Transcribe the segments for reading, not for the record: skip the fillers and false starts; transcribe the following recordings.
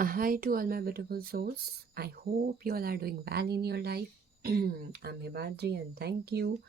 Hi to all my beautiful souls. I hope you all are doing well in your life. I'm Himadri and thank you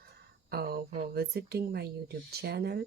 for visiting my YouTube channel.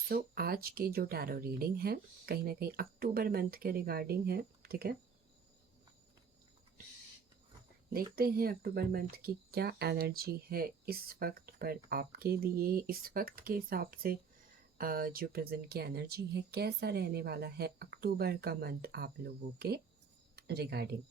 So आज की जो tarot reading है कहीं ना कहीं अक्टूबर month के regarding है, ठीक है। देखते हैं अक्टूबर मंथ की क्या एनर्जी है इस वक्त पर आपके लिए। इस वक्त के हिसाब से जो प्रेजेंट की एनर्जी है कैसा रहने वाला है अक्टूबर का मंथ आप लोगों के रिगार्डिंग।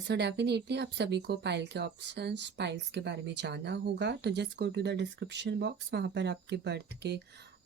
सो डेफिनेटली आप सभी को पाइल के ऑप्शंस, पाइल्स के बारे में जानना होगा, तो just go to the description box. वहाँ पर आपके बर्थ के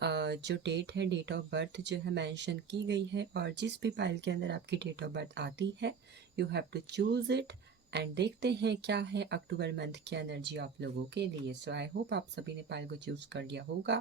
जो डेट है, डेट ऑफ बर्थ जो है मेंशन की गई है, और जिस भी पाइल के अंदर आपकी डेट ऑफ बर्थ आती है you have to choose it. And देखते हैं क्या है अक्टूबर मंथ की एनर्जी आप लोगों के लिए। सो आई होप आप सभी ने पाइल को चूज़ कर लिया होगा।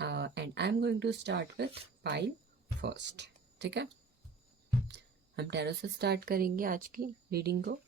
And I am going to start with pile first, ठीक है। हम टैरो से स्टार्ट करेंगे आज की रीडिंग को।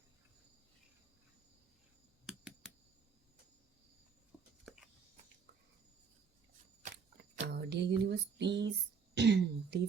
Dear universe, please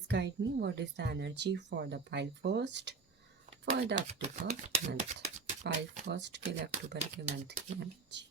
guide me. What is the energy for the pile first for the October month? Pile first के लिए अक्टूबर के मंथ की energy.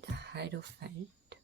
The Hierophant,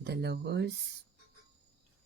the Lovers,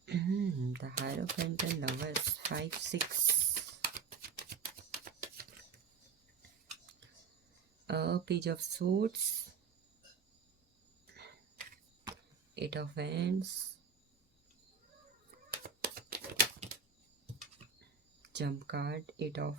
the Hierophant and Lovers, 5, 6. Page of Swords, 8 of Wands, Jump card, 8 of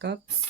Cups,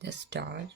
the Star,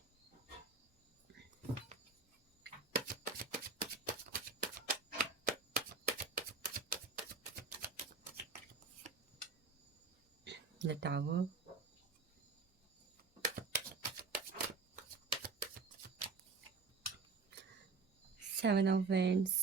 the Tower, Seven of Wands,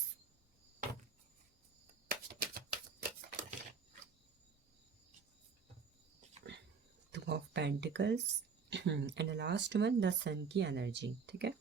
Two of Pentacles and the last one the Sun की energy, ठीक है।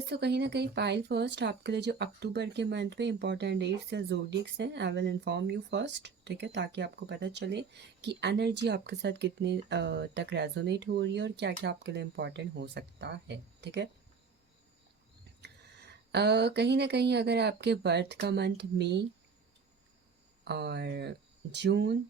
सो कहीं ना कहीं pile first आपके लिए जो अक्टूबर के मंथ में इंपॉर्टेंट डेट्स या ज़ोडिएक्स हैं, I will inform you first, ठीक है, ताकि आपको पता चले कि एनर्जी आपके साथ कितने तक रेजोनेट हो रही है और क्या क्या आपके लिए इम्पॉर्टेंट हो सकता है, ठीक है। कहीं ना कहीं अगर आपके बर्थ का मंथ मई और जून,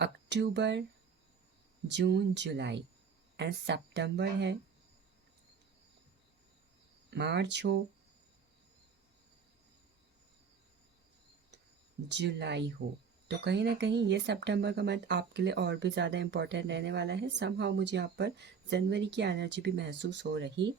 अक्टूबर, जून, जुलाई एंड सितंबर है, मार्च हो, जुलाई हो, तो कहीं ना कहीं ये सितंबर का मंथ आपके लिए और भी ज़्यादा इम्पोर्टेंट रहने वाला है। समहाउ मुझे यहाँ पर जनवरी की एनर्जी भी महसूस हो रही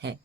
है।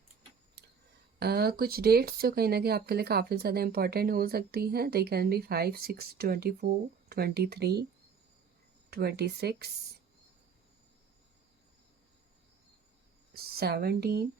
कुछ डेट्स जो कहीं ना कहीं आपके लिए काफ़ी ज़्यादा इम्पोर्टेंट हो सकती हैं। They can be 5, 6, 24, 23, 26, 17,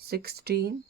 16,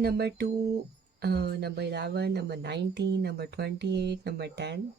number 2, number 11, number 19, number 28, number 10।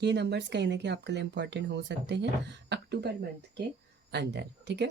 ये नंबर्स कहीं ना कहीं आपके लिए इम्पोर्टेंट हो सकते हैं अक्टूबर मंथ के अंदर, ठीक है।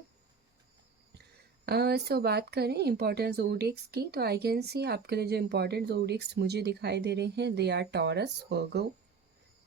सो बात करें इम्पोर्टेंट ज़ोडिएक्स की, तो आई कैन सी आपके लिए जो इम्पोर्टेंट ज़ोडिएक्स मुझे दिखाई दे रहे हैं they are Taurus, Virgo.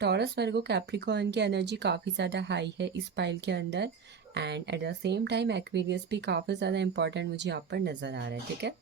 Taurus, Virgo, Capricorn की एनर्जी काफ़ी ज़्यादा हाई है इस पाइल के अंदर, and at the same time Aquarius भी काफ़ी ज़्यादा इंपॉर्टेंट मुझे यहाँ पर नज़र आ रहा है, ठीक है।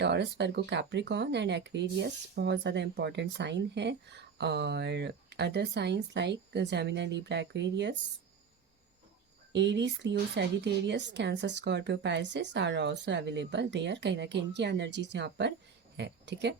Taurus, Virgo, Capricorn and Aquarius बहुत ज़्यादा इंपॉर्टेंट साइन है, और other signs like Gemini, Libra, Aquarius, Aries, Leo, Sagittarius, Cancer, Scorpio, Pisces are also available there. कहीं ना कहीं इनकी एनर्जीज यहाँ पर है, ठीक है।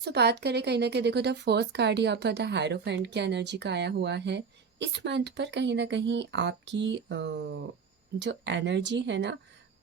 सो बात करें कहीं ना कहीं, देखो द फर्स्ट कार्ड यहाँ पर द हायरोफेंट की एनर्जी का आया हुआ है। इस मंथ पर कहीं ना कहीं आपकी जो एनर्जी है ना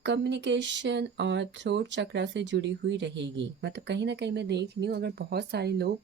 कम्युनिकेशन और थ्रोट चक्रा से जुड़ी हुई रहेगी। मतलब कहीं ना कहीं मैं देख रही हूँ अगर बहुत सारे लोग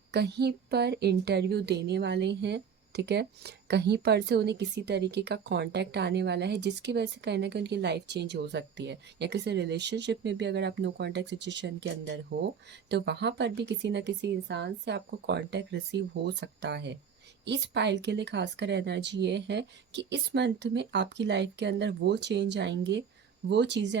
कहीं पर इंटरव्यू देने वाले हैं, ठीक है, कहीं पर से उन्हें किसी तरीके का कांटेक्ट आने वाला है जिसकी वजह से कहीं ना कहीं उनकी लाइफ चेंज हो सकती है। या किसी रिलेशनशिप में भी अगर आप नो कांटेक्ट सिचुएशन के अंदर हो तो वहाँ पर भी किसी ना किसी इंसान से आपको कांटेक्ट रिसीव हो सकता है। इस पाइल के लिए खासकर एनर्जी ये है कि इस मंथ में आपकी लाइफ के अंदर वो चेंज आएंगे, वो चीज़ें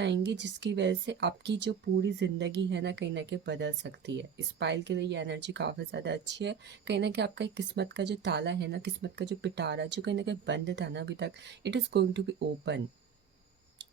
आएंगी जिसकी वजह से आपकी जो पूरी ज़िंदगी है ना कहीं बदल सकती है। इस पाइल के लिए ये एनर्जी काफ़ी ज़्यादा अच्छी है। कहीं ना कहीं आपका एक किस्मत का जो ताला है ना, किस्मत का जो पिटारा जो कहीं ना कहीं बंद था ना अभी तक, it is going to be open.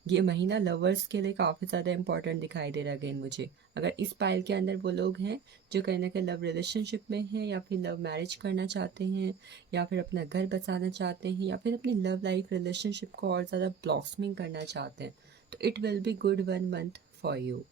ये महीना लवर्स के लिए काफ़ी ज़्यादा इंपॉर्टेंट दिखाई दे रहा है अगेन मुझे। अगर इस पाइल के अंदर वो लोग हैं जो कहीं ना कहीं लव रिलेशनशिप में हैं या फिर लव मैरिज करना चाहते हैं या फिर अपना घर बसाना चाहते हैं या फिर अपनी लव लाइफ रिलेशनशिप को और ज़्यादा ब्लॉसमिंग करना चाहते हैं, तो it will be good one month for you.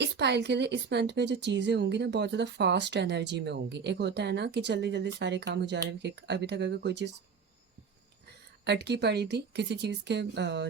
इस पाइल के लिए इस मंथ में जो चीज़ें होंगी ना बहुत ज़्यादा फास्ट एनर्जी में होंगी। एक होता है ना कि जल्दी जल्दी सारे काम हो जा रहे हैं, अभी तक अगर कोई चीज़ अटकी पड़ी थी किसी चीज़ के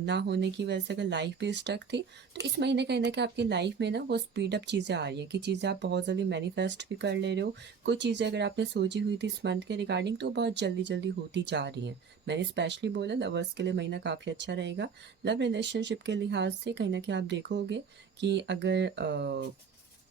ना होने की वजह से, अगर लाइफ भी स्टक थी, तो इस महीने कहीं ना कहीं आपकी लाइफ में ना वो स्पीड अप चीज़ें आ रही है कि चीज़ें आप बहुत जल्दी मैनिफेस्ट भी कर ले रहे हो। कुछ चीज़ें अगर आपने सोची हुई थी इस मंथ के रिगार्डिंग तो बहुत जल्दी जल्दी होती जा रही हैं। मैंने स्पेशली बोला लवर्स के लिए महीना काफ़ी अच्छा रहेगा। लव रिलेशनशिप के लिहाज से कहीं ना कहीं आप देखोगे कि अगर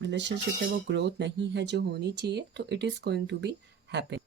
रिलेशनशिप में वो ग्रोथ नहीं है जो होनी चाहिए, तो it is going to be happen.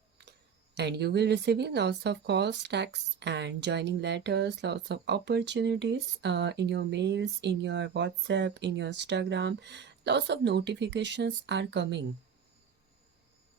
And you will receiving lots of calls, texts, and joining letters, lots of opportunities in your mails, in your WhatsApp, in your Instagram. Lots of notifications are coming.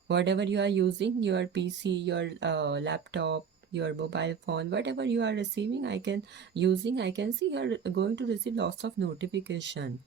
Whatever you are using, your PC, your laptop, your mobile phone, whatever you are receiving, I can see you are going to receive lots of notification.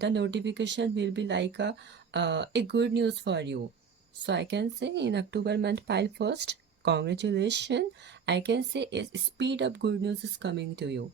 The notification will be like a good news for you. So I can say in October month pile first, congratulations. I can say a speed up good news is coming to you.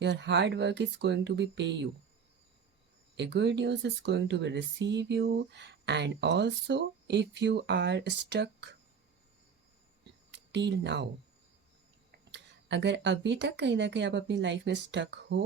Your hard work is going to be pay you. A good news is going to be receive you. And also if you are stuck till now, अगर अभी तक कहीं ना कहीं आप अपनी life में stuck हो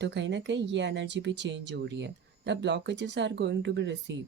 तो कहीं ना कहीं ये एनर्जी भी चेंज हो रही है। The blockages are going to be receive.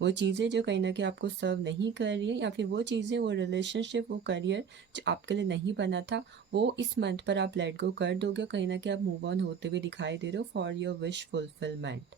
वो चीज़ें जो कहीं ना कहीं आपको सर्व नहीं कर रही है या फिर वो चीज़ें, वो रिलेशनशिप, वो करियर जो आपके लिए नहीं बना था, वो इस मंथ पर आप लेट गो कर दोगे। कहीं ना कहीं आप मूव ऑन होते हुए दिखाई दे रहे हो फॉर योर विश फुलफिलमेंट।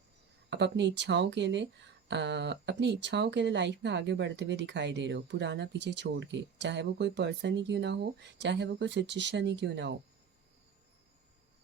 आप अपनी इच्छाओं के लिए लाइफ में आगे बढ़ते हुए दिखाई दे रहे हो, पुराना पीछे छोड़ के, चाहे वो कोई पर्सन ही क्यों ना हो, चाहे वो कोई सिचुएशन ही क्यों ना हो।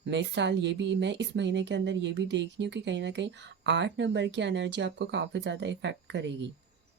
मैं इस महीने के अंदर ये भी देख रही हूँ कि कहीं ना कहीं 8 नंबर की एनर्जी आपको काफ़ी ज़्यादा इफेक्ट करेगी।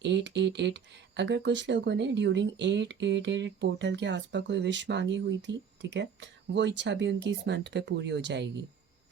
888, अगर कुछ लोगों ने ड्यूरिंग 888 पोर्टल के आसपास कोई विश मांगी हुई थी, ठीक है, वो इच्छा भी उनकी इस मंथ पे पूरी हो जाएगी।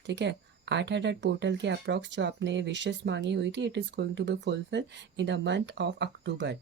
ठीक है, 888 पोर्टल के अप्रॉक्स जो आपने विशेस मांगी हुई थी, it is going to be fulfil in the month of October.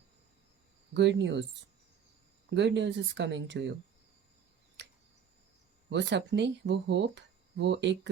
Good news is coming to you. वो सपने, वो होप, वो एक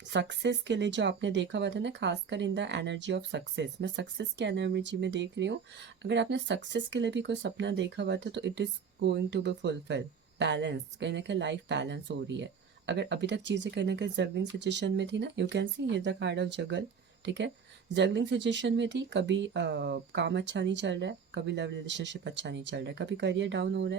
सक्सेस के लिए जो आपने देखा हुआ था ना, खासकर in the energy of success, मैं सक्सेस की एनर्जी में देख रही हूँ। अगर आपने सक्सेस के लिए भी कोई सपना देखा हुआ था तो it is going to be fulfil. Balance, कहीं ना कहीं लाइफ बैलेंस हो रही है। अगर अभी तक चीज़ें कहीं ना कहीं जगलिंग सिचुएशन में थी ना, you can see here the card of juggle, ठीक है, जगलिंग सिचुएशन में थी। कभी काम अच्छा नहीं चल रहा है, कभी लव रिलेशनशिप अच्छा नहीं चल रहा है, कभी करियर डाउन हो रहा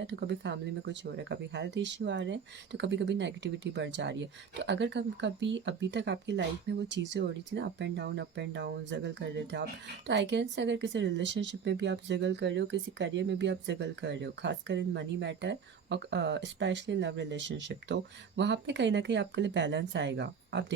है, तो कभी फैमिली में कुछ हो रहा है, कभी हेल्थ इश्यू आ रहे हैं, तो कभी कभी नेगेटिविटी बढ़ जा रही है। तो अगर कभी कभी अभी तक आपकी लाइफ में वो चीज़ें हो रही थी ना, अप एंड डाउन जगल कर रहे थे आप, तो आई कैन से अगर किसी रिलेशनशिप में भी आप जगल कर रहे हो, किसी करियर में भी आप जगल कर रहे हो, खासकर इन मनी मैटर और स्पेशली इन लव रिलेशनशिप, तो वहाँ पे कहीं ना कहीं आपके लिए बैलेंस आएगा। आप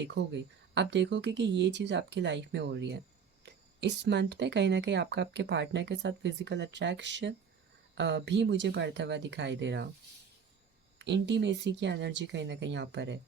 देखोगे कि ये चीज़ आपकी लाइफ में हो रही है। इस मंथ पे कहीं ना कहीं आपका आपके पार्टनर के साथ फिजिकल अट्रैक्शन भी मुझे बढ़ता हुआ दिखाई दे रहा। इंटीमेसी की एनर्जी कहीं ना कहीं यहाँ पर है।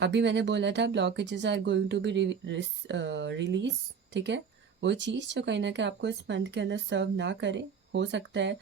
अभी मैंने बोला था blockages are going to be release, ठीक है, वो चीज़ जो कहीं ना कहीं आपको इस मंथ के अंदर सर्व ना करे, हो सकता है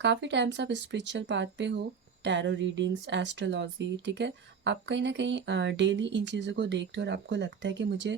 काफ़ी टाइम से आप स्पिरिचुअल पाथ पे हो, टैरो रीडिंग्स, एस्ट्रोलॉजी, ठीक है, आप कहीं ना कहीं डेली इन चीज़ों को देखते हो और आपको लगता है कि मुझे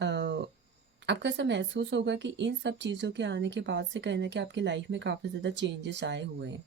आपको ऐसा महसूस होगा कि इन सब चीज़ों के आने के बाद से कहीं ना कहीं आपकी लाइफ में काफ़ी ज़्यादा चेंजेस आए हुए हैं।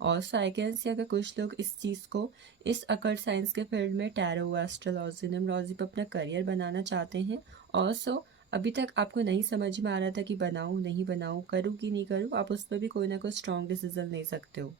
ऑल्सो आई कैन सी अगर कुछ लोग इस चीज़ को इस अकल्ट साइंस के फील्ड में टैरो एस्ट्रोलॉजी न्यूमरोलॉजी पर अपना करियर बनाना चाहते हैं। ऑल्सो अभी तक आपको नहीं समझ में आ रहा था कि बनाऊँ नहीं बनाऊँ, करूँ कि नहीं करूँ, आप उस पर भी कोई ना कोई स्ट्रॉन्ग डिसीजन ले सकते हो।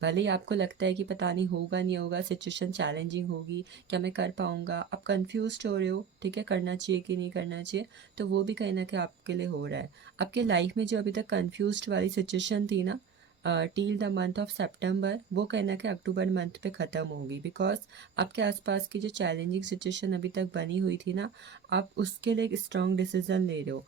भले ही आपको लगता है कि पता नहीं होगा नहीं होगा, सिचुएशन चैलेंजिंग होगी, क्या मैं कर पाऊँगा, आप कंफ्यूज हो रहे हो, ठीक है, करना चाहिए कि नहीं करना चाहिए, तो वो भी कहीं ना कहीं आपके लिए हो रहा है। आपके लाइफ में जो अभी तक कंफ्यूज वाली सिचुएशन थी ना टिल द मंथ ऑफ सितंबर, वो कहीं ना कहीं अक्टूबर मंथ पे ख़त्म होगी। बिकॉज आपके आसपास की जो चैलेंजिंग सिचुएशन अभी तक बनी हुई थी ना, आप उसके लिए एक स्ट्रॉन्ग डिसीजन ले रहे हो,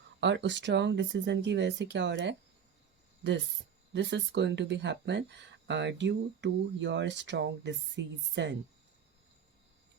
और उस स्ट्रॉन्ग डिसीजन की वजह से क्या हो रहा है, this is going to be happen due to your strong decision.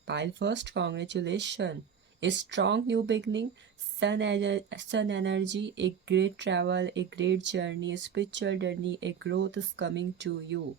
Pile first, congratulations. A strong new beginning, sun energy, a great travel, a great journey, a spiritual journey, a growth is coming to you.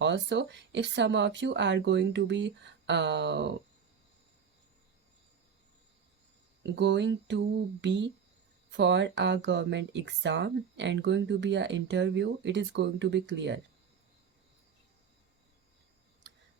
Also, if some of you are going to be uh, for a government exam and going to be an interview, it is going to be clear.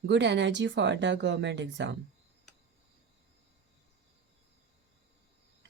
Good energy for the government exam.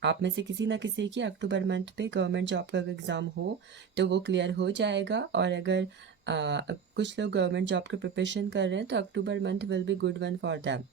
आप में से किसी ना किसी की अक्टूबर month पे government job का exam हो तो वो क्लियर हो जाएगा। और अगर कुछ लोग गवर्नमेंट जॉब की प्रिपरेशन कर रहे हैं तो October month will be good one for them.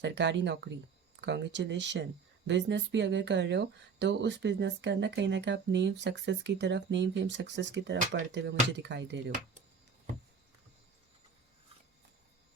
सरकारी नौकरी, कॉन्ग्रेचुलेशन। बिजनेस भी अगर कर रहे हो तो उस बिजनेस के अंदर कहीं ना कहीं आप नेम सक्सेस की तरफ, नेम फेम सक्सेस की तरफ बढ़ते हुए मुझे दिखाई दे रहे हो।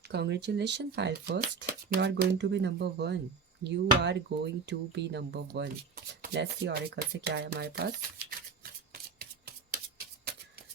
Congratulations, file first. You are going to be number 1. You are going to be number 1. Let's see oracle से क्या है हमारे पास।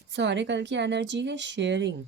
So oracle की एनर्जी है शेयरिंग।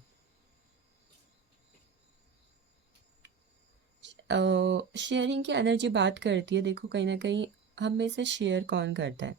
शेयरिंग की एनर्जी बात करती है, देखो कहीं ना कहीं हम में से शेयर कौन करता है।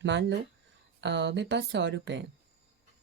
मान लो मेरे पास 100 रुपये हैं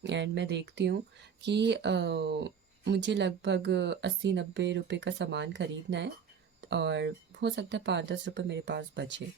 एंड मैं देखती हूँ कि मुझे लगभग 80-90 रुपये का सामान खरीदना है और हो सकता है 5-10 रुपये मेरे पास बचे।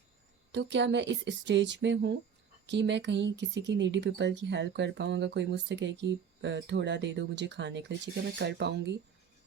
तो क्या मैं इस स्टेज में हूँ कि मैं कहीं किसी की नीडी पीपल की हेल्प कर पाऊँ? अगर कोई मुझसे कहे कि थोड़ा दे दो मुझे खाने के लिए, ठीक है मैं कर पाऊँगी,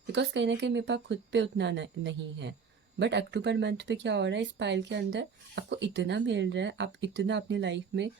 बिकॉज कहीं ना कहीं मेरे पास खुद पे उतना नहीं है। बट अक्टूबर मंथ पे क्या हो रहा है, इस पाइल के अंदर आपको इतना मिल रहा है, आप इतना अपनी लाइफ में,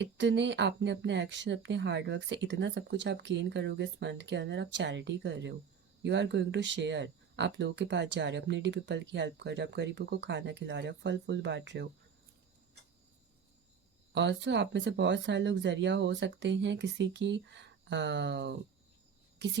इतने आपने अपने एक्शन, अपने हार्डवर्क से इतना सब कुछ आप गेन करोगे इस मंथ के अंदर। आप चैरिटी कर रहे हो, you are going to share, आप लोगों के पास जा रहे हो, अपने नीडी पीपल की हेल्प कर रहे हो, आप गरीबों को खाना खिला रहे हो, फल फूल बांट रहे हो। ऑल्सो आप में से बहुत सारे लोग ज़रिया हो सकते हैं किसी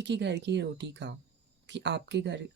की घर की रोटी का, कि आपके घर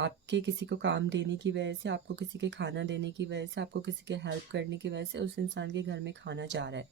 आपके किसी को काम देने की वजह से, आपको किसी के खाना देने की वजह से, आपको किसी के हेल्प करने की वजह से उस इंसान के घर में खाना जा रहा है।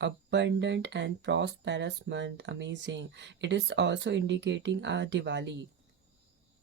abundant and prosperous month, amazing. It is also indicating a Diwali,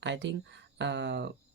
I think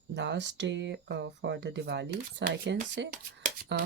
last day for the Diwali. So I can say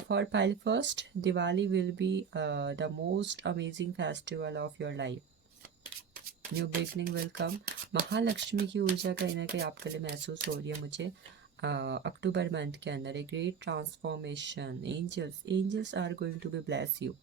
for pile first, Diwali will be the most amazing festival of your life. New beginning will come. Mahalakshmi की ऊर्जा कहीं ना कहीं आपके लिए महसूस हो रही है मुझे अक्टूबर मंथ के अंदर। A great transformation, angels are going to be bless you.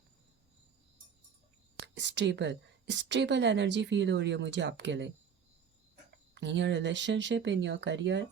Stable energy feel हो रही है मुझे आपके लिए in your relationship, in your career.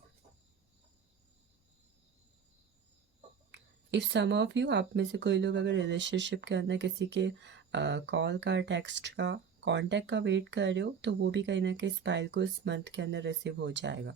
If some of you, आप में से कोई लोग अगर रिलेशनशिप के अंदर किसी के कॉल का, टेक्स्ट का, कांटेक्ट का वेट कर रहे हो तो वो भी कहीं ना कहीं स्पाइल को इस मंथ के अंदर रिसीव हो जाएगा।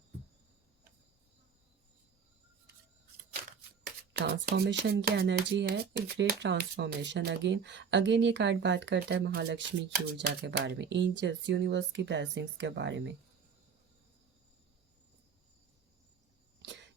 ट्रांसफॉर्मेशन की एनर्जी है, एक ग्रेट ट्रांसफॉर्मेशन। अगेन ये कार्ड बात करता है महालक्ष्मी की ऊर्जा के बारे में, एंजल्स, यूनिवर्स की ब्लेसिंग्स के बारे में।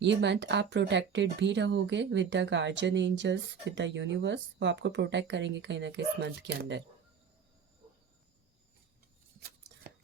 ये मंथ आप प्रोटेक्टेड भी रहोगे with the guardian angels, with the universe. वो आपको प्रोटेक्ट करेंगे कहीं ना कहीं इस मंथ के अंदर।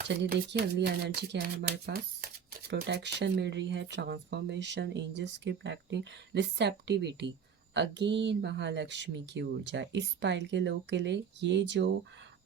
चलिए देखिए अगली एनर्जी क्या है हमारे पास। प्रोटेक्शन मिल रही है, ट्रांसफॉर्मेशन, एंजल्स की प्रैक्टिस, रिसेप्टिविटी। अगेन महालक्ष्मी की ऊर्जा इस पाइल के लोग के लिए। ये जो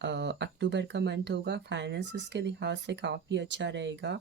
अक्टूबर का मंथ होगा फाइनेंसेस के लिहाज से काफ़ी अच्छा रहेगा।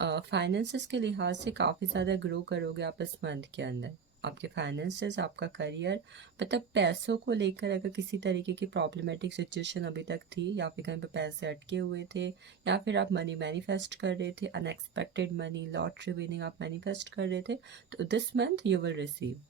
फाइनेंसेस के लिहाज से काफ़ी ज़्यादा ग्रो करोगे आप इस मंथ के अंदर। आपके फाइनेंसेस, आपका करियर, मतलब पैसों को लेकर अगर किसी तरीके की प्रॉब्लमेटिक सिचुएशन अभी तक थी, या फिर कहीं पे पैसे अटके हुए थे, या फिर आप मनी मैनिफेस्ट कर रहे थे, अनएक्सपेक्टेड मनी, लॉटरी विनिंग आप मैनिफेस्ट कर रहे थे, तो this month you will receive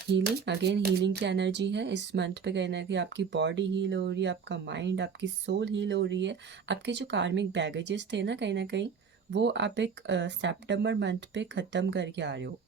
healing. Again healing की एनर्जी है इस मंथ पे। कहना है कि आपकी बॉडी हील हो रही है, आपका माइंड, आपकी सोल हील हो रही है। आपके जो कार्मिक बैगेजेस थे ना कहीं वो आप एक सितंबर मंथ पे ख़त्म करके आ रहे हो।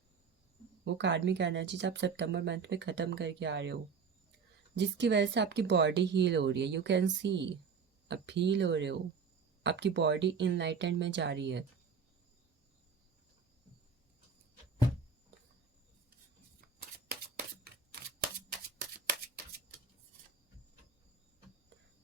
वो कार्मिक एनर्जीज आप सितंबर मंथ पे ख़त्म करके आ रहे हो, जिसकी वजह से आपकी बॉडी हील हो रही है। यू कैन सी आप हील हो रहे हो, आपकी बॉडी इनलाइटेंड में जा रही है।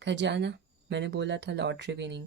खजाना, मैंने बोला था लॉटरी विनिंग।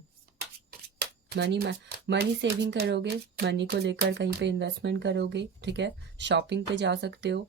मनी सेविंग करोगे, मनी को लेकर कहीं पे इन्वेस्टमेंट करोगे, ठीक है, शॉपिंग पे जा सकते हो।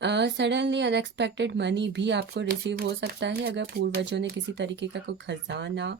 सडनली अनएक्सपेक्टेड मनी भी आपको रिसीव हो सकता है अगर पूर्वजों ने किसी तरीके का कोई खजाना,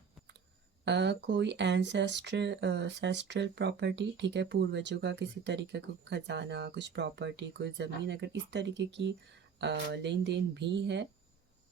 कोई एंसेस्ट्रल प्रॉपर्टी, ठीक है, पूर्वजों का किसी तरीके का खजाना, कुछ प्रॉपर्टी, कोई ज़मीन, अगर इस तरीके की लेन देन भी है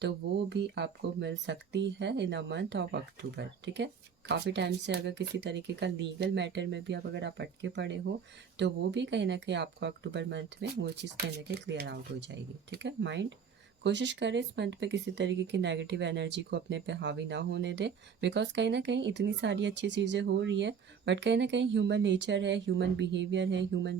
तो वो भी आपको मिल सकती है इन अ मंथ ऑफ अक्टूबर, ठीक है। काफ़ी टाइम से अगर किसी तरीके का लीगल मैटर में भी अगर आप अटके पड़े हो तो वो भी कहीं ना कहीं आपको अक्टूबर मंथ में वो चीज़ कहीं ना कहीं क्लियर आउट हो जाएगी, ठीक है। माइंड कोशिश करें इस मंथ पे किसी तरीके की नेगेटिव एनर्जी को अपने पे हावी ना होने दें, बिकॉज कहीं ना कहीं इतनी सारी अच्छी चीज़ें हो रही है, बट कहीं ना कहीं ह्यूमन नेचर है, ह्यूमन बिहेवियर है, ह्यूमन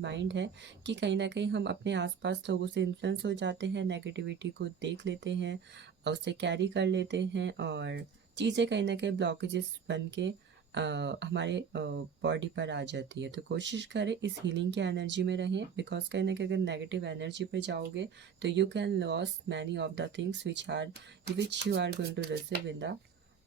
माइंड है कि कहीं ना कहीं हम अपने आसपास लोगों से इन्फ्लुएंस हो जाते हैं, नेगेटिविटी को देख लेते हैं, उसे कैरी कर लेते हैं, और चीज़ें कहीं ना कहीं ब्लॉकेजेस बन के हमारे बॉडी पर आ जाती है। तो कोशिश करें इस हीलिंग की एनर्जी में रहें, बिकॉज कहीं ना कहीं अगर नेगेटिव एनर्जी पे जाओगे तो you can loss many of the things which you are going to receive in the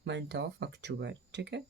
month of October, ठीक है।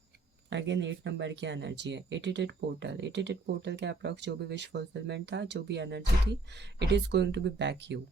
अगेन 8 नंबर की एनर्जी है, 88 पोर्टल के अप्रॉक्स जो भी विश फुलफिलमेंट था, जो भी एनर्जी थी, it is going to be back you.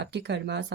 आपके कर्मास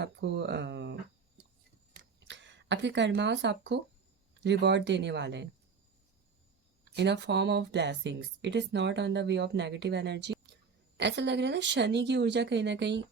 आपको रिवॉर्ड देने वाले हैं in a form of blessings. It is not on the way of negative energy. ऐसा लग रहा है ना शनि की ऊर्जा कहीं ना कहीं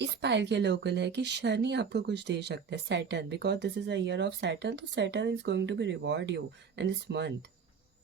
इस पाइल के लोकल है कि शनि आपको कुछ दे सकते हैं, Saturn, because this is a year of Saturn, तो Saturn is going to be reward you in this month.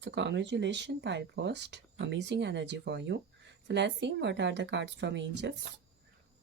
So congratulations pile first, amazing energy for you. So let's see what are the cards from angels.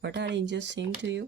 What are angels saying to you?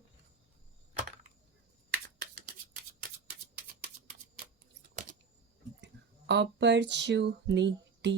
Opportunity,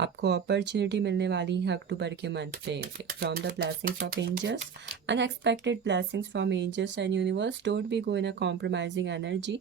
आपको opportunity मिलने वाली है October के मंथ पे from the blessings of angels, unexpected blessings from angels and universe. Don't be go in a compromising energy,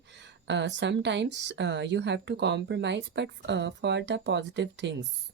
sometimes you have to compromise, but for the positive things.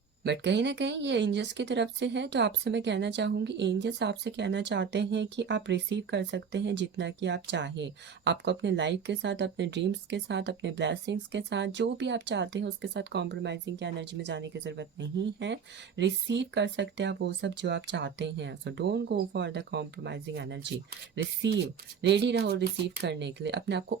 But कहीं ना कहीं ये एंजल्स की तरफ से है, तो आपसे मैं कहना चाहूँगी, एंजल्स आपसे कहना चाहते हैं कि आप रिसीव कर सकते हैं जितना कि आप चाहें। आपको अपने लाइफ के साथ, अपने ड्रीम्स के साथ, अपने ब्लेसिंग्स के साथ, जो भी आप चाहते हैं उसके साथ कॉम्प्रोमाइजिंग की एनर्जी में जाने की ज़रूरत नहीं है। रिसीव कर सकते हैं आप वो सब जो आप चाहते हैं। So don't go for the compromising energy, receive, ready रहो रिसीव करने के लिए, अपने आप को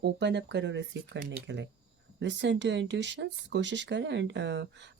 ओपन अप करो रिसीव करने के लिए। लिसन टू इंट्यूशंस, कोशिश करें एंड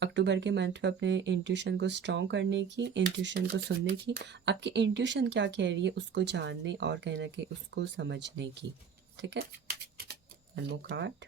अक्टूबर के मंथ में अपने इंट्यूशन को स्ट्रॉन्ग करने की, इंट्यूशन को सुनने की, आपकी इंट्यूशन क्या कह रही है उसको जानने और कहीं ना कहीं उसको समझने की, ठीक है। One card,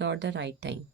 not the right time.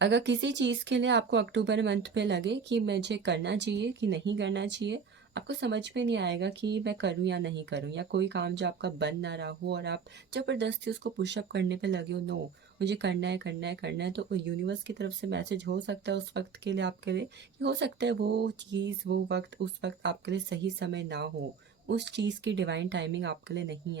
अगर किसी चीज़ के लिए आपको अक्टूबर मंथ पे लगे कि मुझे करना चाहिए कि नहीं करना चाहिए, आपको समझ में नहीं आएगा कि मैं करूं या नहीं करूं, या कोई काम जो आपका बन ना रहा हो और आप ज़बरदस्ती उसको पुशअप करने पे लगे हो, नो मुझे करना है करना है करना है, तो यूनिवर्स की तरफ से मैसेज हो सकता है उस वक्त के लिए आपके लिए कि हो सकता है वो चीज़, वो वक्त, उस वक्त आपके लिए सही समय ना हो, उस चीज़ की डिवाइन टाइमिंग आपके लिए नहीं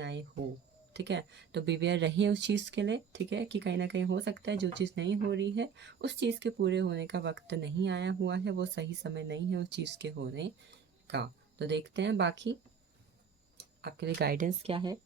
आए हो, ठीक है। तो बिवेयर रहिए उस चीज़ के लिए, ठीक है, कि कहीं ना कहीं हो सकता है जो चीज़ नहीं हो रही है उस चीज़ के पूरे होने का वक्त नहीं आया हुआ है, वो सही समय नहीं है उस चीज़ के होने का। तो देखते हैं बाकी आपके लिए गाइडेंस क्या है।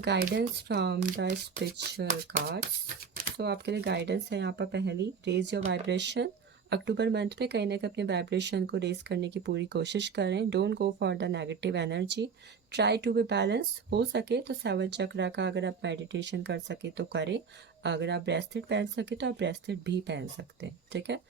Guidance from the spiritual cards. तो आपके लिए गाइडेंस है यहाँ पर, पहली, raise your vibration, October month में कहीं ना कहीं अपने वाइब्रेशन को रेस करने की पूरी कोशिश करें। Don't go for the negative energy, try to be balance. हो सके तो 7 चक्रा का अगर आप मेडिटेशन कर सके तो करें। अगर आप ब्रेसलेट पहन सके तो आप ब्रेसलेट भी पहन सकते हैं, ठीक है।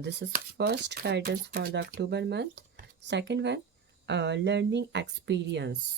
This is first guidance for the October month. Second one, learning experience.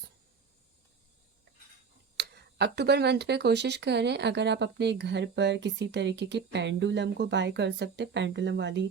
October month में कोशिश करें अगर आप अपने घर पर किसी तरीके की पेंडुलम को बाय कर सकते, पेंडुलम वाली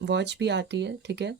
वॉच भी आती है, ठीक है,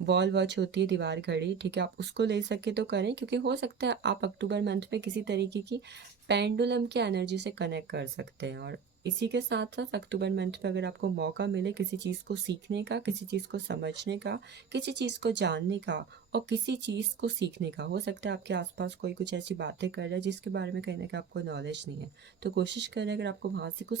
वॉल वॉच होती है, दीवार घड़ी, ठीक है, आप उसको ले सके तो करें, क्योंकि हो सकता है आप अक्टूबर मंथ में किसी तरीके की पेंडुलम की एनर्जी से कनेक्ट कर सकते हैं। और इसी के साथ साथ अक्टूबर मंथ में अगर आपको मौका मिले किसी चीज़ को सीखने का, किसी चीज़ को समझने का, किसी चीज़ को जानने का और किसी चीज़ को सीखने का, हो सकता है आपके आसपास कोई कुछ ऐसी बातें कर रहा है जिसके बारे में कहीं ना कहीं आपको नॉलेज नहीं है, तो कोशिश करें अगर आपको वहाँ से कुछ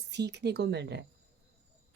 सीखने को मिल रहा है,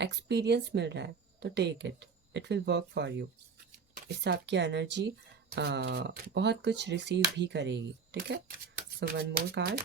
एक्सपीरियंस मिल रहा है, तो take it, it will work for you. इससे आपकी एनर्जी बहुत कुछ रिसीव भी करेगी, ठीक है। So one more card,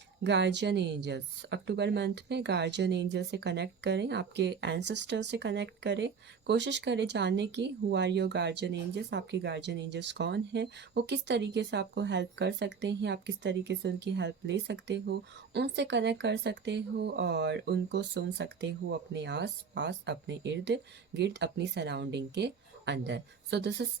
guardian angels. October month में गार्जियन एंजल से कनेक्ट करें, आपके एंसेस्टर से कनेक्ट करें, कोशिश करें जानने की who are your guardian angels, आपके गार्जियन एंजल्स कौन है, वो किस तरीके से आपको हेल्प कर सकते हैं, आप किस तरीके से उनकी हेल्प ले सकते हो, उनसे कनेक्ट कर सकते हो और उनको सुन सकते हो अपने आस पास, अपने इर्द गिर्द, अपनी सराउंडिंग के अंदर। So this is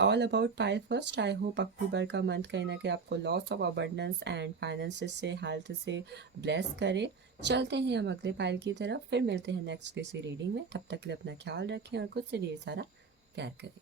all about pile first. I hope October का मंथ कहीं ना कहीं आपको loss of abundance and finances से, हेल्थ से ब्लेस करे। चलते हैं हम अगले पाइल की तरफ, फिर मिलते हैं नेक्स्ट किसी रीडिंग में। तब तक के लिए अपना ख्याल रखें और खुद से ढेर सारा प्यार करें।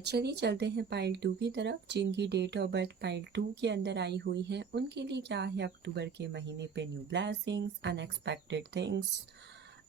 चलिए चलते हैं पाइल 2 की तरफ। जिनकी डेट ऑफ बर्थ पाइल 2 के अंदर आई हुई है उनके लिए क्या है अक्टूबर के महीने पे new blessings, unexpected things,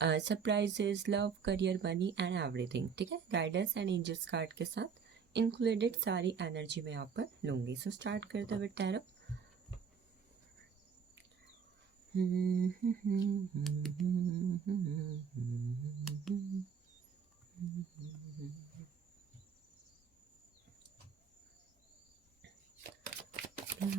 surprises, love, career, money and everything, ठीक है। गाइडेंस एंड एंजल्स कार्ड के साथ इंक्लूडेड सारी एनर्जी मैं यहाँ पर लूँगी। सो स्टार्ट करते हुए tarot.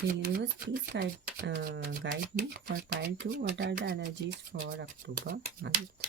Universe, please guide me for pile 2. What are the energies for October month?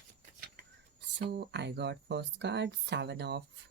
So I got first card, 7 of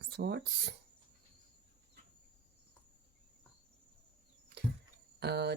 Swords.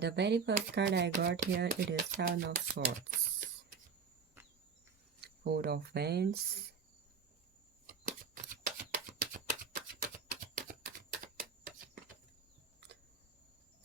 The very first card I got here, it is 7 of Swords, 4 of Wands,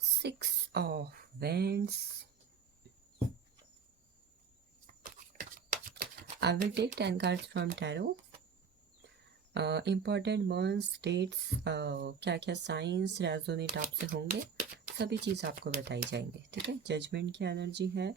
6 of Wands. I will take 10 cards from Tarot. Important months, dates, क्या क्या science resonate आपसे होंगे, सभी चीज़ आपको बताई जाएंगे, ठीक है। जजमेंट की एनर्जी है,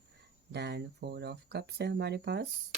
देन 4 ऑफ कप्स है हमारे पास,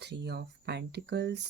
3 of pentacles,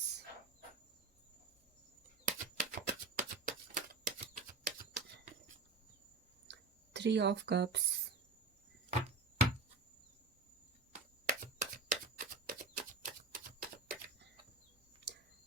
3 of cups,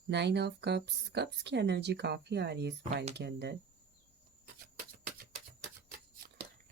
9 of cups. Cups की एनर्जी काफ़ी आ रही है इस पाइल के अंदर।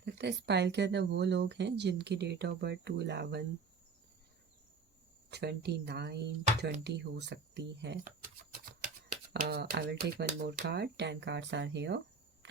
लगता है इस पाइल के अंदर वो लोग हैं जिनकी डेट ऑफ बर्थ 2/11, 29, 20 हो सकती है। I will take one more card. 10 cards are here.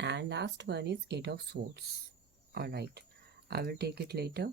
And last one is 8 of Swords. Alright. I will take it later.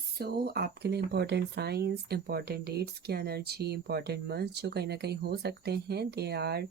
So आपके लिए इम्पोर्टेंट साइंस, इम्पोर्टेंट डेट्स की एनर्जी, इम्पोर्टेंट मंथ्स जो कहीं ना कहीं हो सकते हैं, दे आर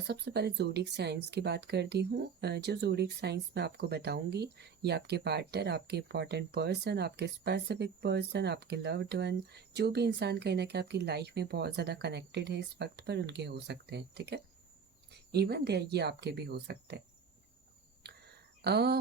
सबसे पहले जोडिक साइंस की बात करती हूँ। जो जोडिक साइंस मैं आपको बताऊंगी ये आपके पार्टनर, आपके इम्पॉर्टेंट पर्सन, आपके स्पेसिफिक पर्सन, आपके लव्ड वन, जो भी इंसान कहीं ना कहीं आपकी लाइफ में बहुत ज़्यादा कनेक्टेड है इस वक्त पर, उनके हो सकते हैं, ठीक है। इवन दे ये आपके भी हो सकते हैं।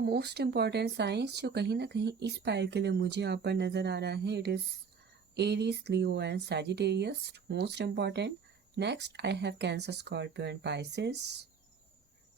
मोस्ट इम्पॉर्टेंट साइंस जो कहीं ना कहीं इस पाइल के लिए मुझे यहाँ पर नज़र आ रहा है, it is Aries, Leo and Sagittarius, most important. Next, I have Cancer, Scorpio and Pisces,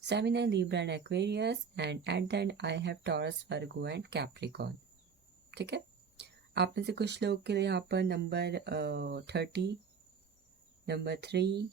Gemini, Libra and Aquarius, and at the end I have Taurus, Virgo and Capricorn, ठीक है। आप में से कुछ लोग के लिए यहाँ पर नंबर 30, नंबर 3,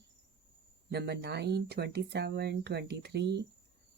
नंबर 9, 27, 23,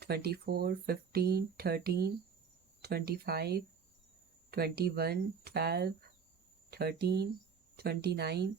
24, 15, 13, 25, 21, 12, 13, 29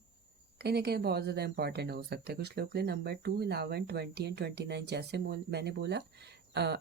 कहीं ना कहीं बहुत ज़्यादा इंपॉर्टेंट हो सकता है कुछ लोग के लिए। नंबर 2, 11, 20 एंड 29 जैसे मैंने बोला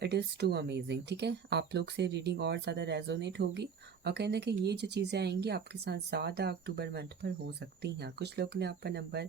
इट इज़ टू अमेजिंग। ठीक है, आप लोग से रीडिंग और ज़्यादा रेजोनेट होगी और कहीं ना कहीं ये जो चीज़ें आएंगी आपके साथ ज़्यादा अक्टूबर मंथ पर हो सकती हैं। कुछ लोग के लिए आपका नंबर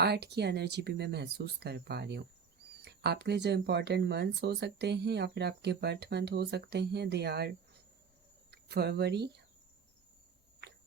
8 की एनर्जी भी मैं महसूस कर पा रही हूँ। आपके लिए जो इम्पोर्टेंट मंथ्स हो सकते हैं या फिर आपके बर्थ मंथ हो सकते हैं, they are February,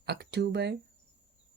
October,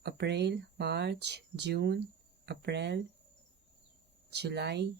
April, March, June, April, July,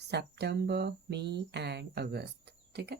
September, May and August. ठीक है,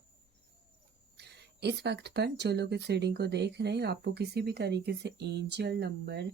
इस वक्त पर जो लोग इस रीडिंग को देख रहे हैं आपको किसी भी तरीके से एंजल नंबर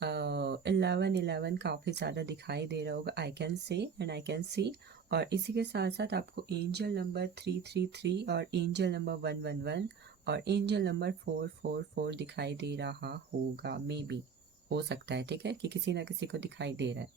11 काफ़ी ज़्यादा दिखाई दे रहा होगा, I can say and I can see. और इसी के साथ साथ आपको एंजल नंबर 333 और एंजल नंबर 111 और एंजल नंबर 444 दिखाई दे रहा होगा, मे बी हो सकता है। ठीक है, कि किसी ना किसी को दिखाई दे रहा है।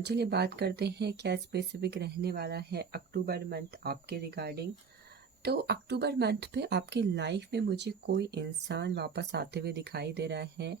चलिए बात करते हैं क्या स्पेसिफिक रहने वाला है अक्टूबर मंथ आपके रिगार्डिंग। तो अक्टूबर मंथ पे आपकी लाइफ में मुझे कोई इंसान वापस आते हुए दिखाई दे रहा है,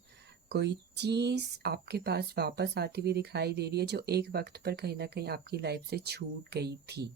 कोई चीज़ आपके पास वापस आती हुई दिखाई दे रही है जो एक वक्त पर कहीं ना कहीं आपकी लाइफ से छूट गई थी।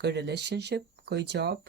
कोई रिलेशनशिप, कोई जॉब,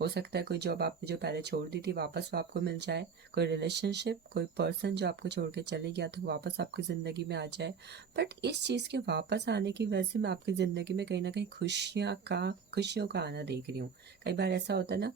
हो सकता है कोई जॉब आपने जो पहले छोड़ दी थी वापस वो आपको मिल जाए। कोई रिलेशनशिप, कोई पर्सन जो आपको छोड़ के चले गया था वापस आपकी ज़िंदगी में आ जाए। बट इस चीज़ के वापस आने की वजह से मैं आपकी ज़िंदगी में कहीं ना कहीं खुशियों का आना देख रही हूँ। कई बार ऐसा होता है ना,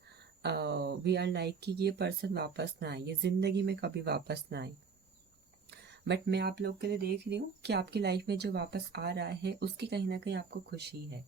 वी आर लाइक कि ये पर्सन वापस ना आए, ये ज़िंदगी में कभी वापस ना आए। बट मैं आप लोग के लिए देख रही हूँ कि आपकी लाइफ में जो वापस आ रहा है उसकी कहीं ना कहीं आपको खुशी है।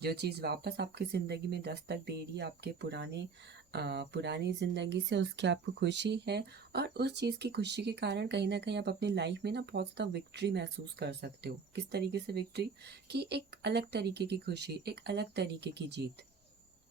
जो चीज़ वापस आपकी ज़िंदगी में दस्तक दे रही है आपके पुरानी ज़िंदगी से, उसकी आपको खुशी है। और उस चीज़ की खुशी के कारण कहीं ना कहीं आप अपनी लाइफ में ना बहुत ज़्यादा विक्ट्री महसूस कर सकते हो। किस तरीके से विक्ट्री, कि एक अलग तरीके की खुशी, एक अलग तरीके की जीत।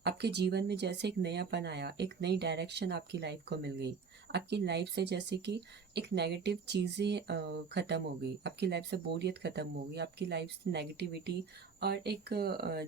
आपके जीवन में जैसे एक नयापन आया, एक नई डायरेक्शन आपकी लाइफ को मिल गई। आपकी लाइफ से जैसे कि एक नेगेटिव चीज़ें ख़त्म हो गई, आपकी लाइफ से बोरियत ख़त्म हो गई, आपकी लाइफ से नेगेटिविटी और एक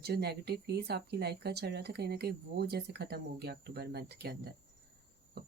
जो नेगेटिव फेज आपकी लाइफ का चल रहा था कहीं ना कहीं वो जैसे ख़त्म हो गया अक्टूबर मंथ के अंदर।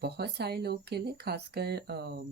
बहुत सारे लोग के लिए खासकर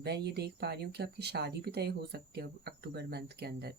मैं ये देख पा रही हूँ कि आपकी शादी भी तय हो सकती है अक्टूबर मंथ के अंदर।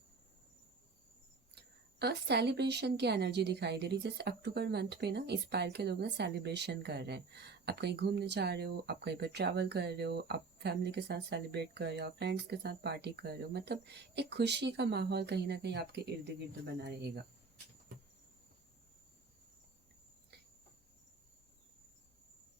सेलिब्रेशन की एनर्जी दिखाई दे रही, जैसे अक्टूबर मंथ पे ना इस पायल के लोग ना सेलिब्रेशन कर रहे हैं। आप कहीं घूमने जा रहे हो, आप कहीं पर ट्रैवल कर रहे हो, आप फैमिली के साथ सेलिब्रेट कर रहे हो, फ्रेंड्स के साथ पार्टी कर रहे हो, मतलब एक खुशी का माहौल कहीं ना कहीं आपके इर्द गिर्द बना रहेगा।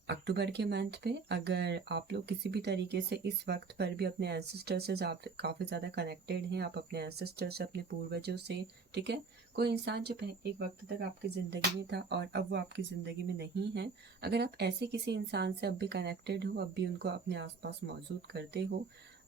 अक्टूबर के मंथ पे अगर आप लोग किसी भी तरीके से इस वक्त पर भी अपने एंसेस्टर से काफ़ी ज़्यादा कनेक्टेड हैं, आप अपने एंसेस्टर से, अपने पूर्वजों से, ठीक है, कोई इंसान जो एक वक्त तक आपकी ज़िंदगी में था और अब वो आपकी ज़िंदगी में नहीं है, अगर आप ऐसे किसी इंसान से अब भी कनेक्टेड हो, अब भी उनको अपने आसपास मौजूद करते हो,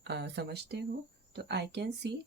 समझते हो, तो आई कैन सी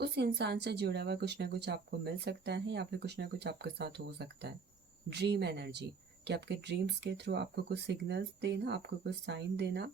उस इंसान से जुड़ा हुआ कुछ ना कुछ आपको मिल सकता है या फिर कुछ ना कुछ आपके साथ हो सकता है। ड्रीम एनर्जी, कि आपके ड्रीम्स के थ्रू आपको कुछ सिग्नल्स देना, आपको कुछ साइन देना,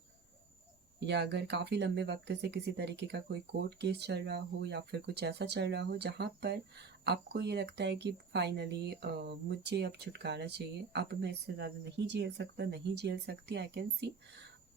या अगर काफ़ी लंबे वक्त से किसी तरीके का कोई कोर्ट केस चल रहा हो या फिर कुछ ऐसा चल रहा हो जहाँ पर आपको ये लगता है कि फाइनली मुझे अब छुटकारा चाहिए, अब मैं इससे ज़्यादा नहीं झेल सकता, नहीं झेल सकती, आई कैन सी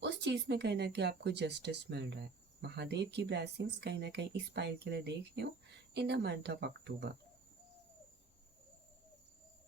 उस चीज़ में कहीं ना कहीं आपको जस्टिस मिल रहा है। महादेव की ब्लेसिंग्स कहीं ना कहीं इस पाइल के लिए देख रही हूँ इन द मंथ ऑफ अक्टूबर।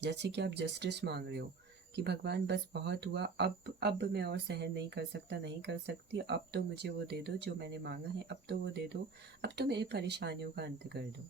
जैसे कि आप जस्टिस मांग रहे हो कि भगवान बस बहुत हुआ, अब मैं और सहन नहीं कर सकता, नहीं कर सकती, अब तो मुझे वो दे दो जो मैंने मांगा है, अब तो वो दे दो, अब तो मेरी परेशानियों का अंत कर दो।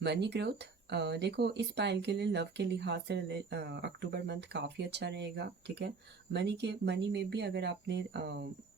मनी ग्रोथ, देखो इस पाइल के लिए लव के लिहाज से अक्टूबर मंथ काफ़ी अच्छा रहेगा। ठीक है, मनी में भी अगर आपने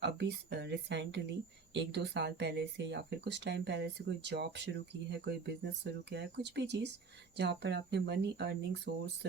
अभी रिसेंटली 1-2 साल पहले से या फिर कुछ टाइम पहले से कोई जॉब शुरू की है, कोई बिजनेस शुरू किया है, कुछ भी चीज़ जहाँ पर आपने मनी अर्निंग सोर्स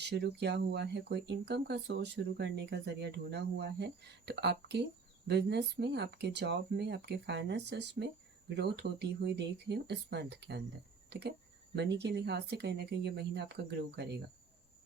शुरू किया हुआ है, कोई इनकम का सोर्स शुरू करने का ज़रिया ढूंढा हुआ है, तो आपके बिजनेस में, आपके जॉब में, आपके फाइनेंसेस में ग्रोथ होती हुई देख रही हूँ इस मंथ के अंदर। ठीक है, मनी के लिहाज से कहीं ना कहीं ये महीना आपका ग्रो करेगा।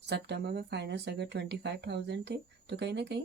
सितंबर में फाइनेंस अगर 25,000 थे तो कहीं ना कहीं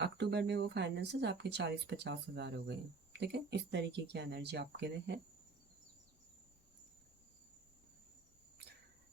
अक्टूबर में वो फाइनेंसेस आपके 40-50 हज़ार हो गए हैं, ठीक है। इस तरीके की एनर्जी आपके लिए है।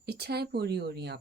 इच्छाएं पूरी हो रही हैं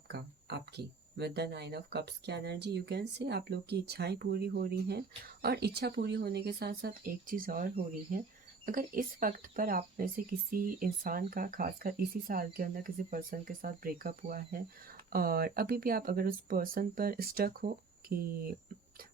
आपकी विद द 9 ऑफ कप्स की एनर्जी, यू कैन से आप लोग की इच्छाएं पूरी हो रही हैं। और इच्छा पूरी होने के साथ साथ एक चीज़ और हो रही है, अगर इस वक्त पर आप में से किसी इंसान का, खासकर इसी साल के अंदर किसी पर्सन के साथ ब्रेकअप हुआ है और अभी भी आप अगर उस पर्सन पर स्टक हो, कि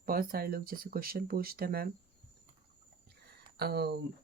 बहुत सारे लोग जैसे क्वेश्चन पूछते हैं, मैम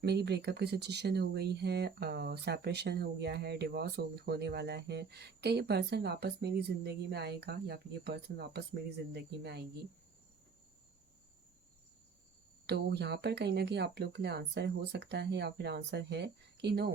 मेरी ब्रेकअप की सिचुएशन हो गई है, सेपरेशन हो गया है, डिवोर्स होने वाला है, क्या ये पर्सन वापस मेरी ज़िंदगी में आएगा या फिर ये पर्सन वापस मेरी ज़िंदगी में आएगी। तो यहाँ पर कहीं ना कहीं आप लोग के लिए आंसर हो सकता है या फिर आंसर है कि no,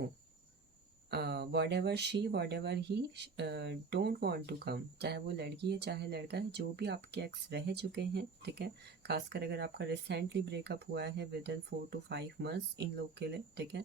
whatever he don't want to come, चाहे वो लड़की है चाहे लड़का है, जो भी आपके एक्स रह चुके हैं, ठीक है। खासकर अगर आपका रिसेंटली ब्रेकअप हुआ है विद इन 4 to 5 months इन लोग के लिए, ठीक है,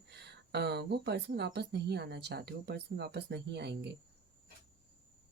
वो पर्सन वापस नहीं आना चाहते, वो पर्सन वापस नहीं आएंगे,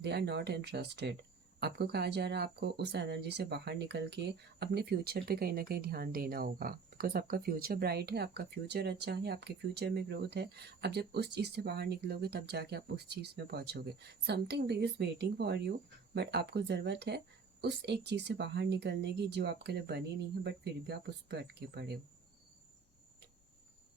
दे आर नॉट इंटरेस्टेड। आपको कहा जा रहा है आपको उस एनर्जी से बाहर निकल के अपने फ्यूचर पे कहीं ना कहीं ध्यान देना होगा, बिकॉज आपका फ्यूचर ब्राइट है, आपका फ्यूचर अच्छा है, आपके फ्यूचर में ग्रोथ है। अब जब उस चीज़ से बाहर निकलोगे तब जाके आप उस चीज़ में पहुँचोगे। Something big is waiting for you, but आपको ज़रूरत है उस एक चीज़ से बाहर निकलने की जो आपके लिए बनी नहीं है, बट फिर भी आप उस पर अटके पड़े हो।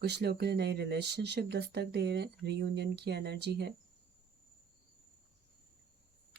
कुछ लोग के लिए नए रिलेशनशिप दस्तक दे रहे हैं, रीयूनियन की एनर्जी है,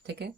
ठीक है।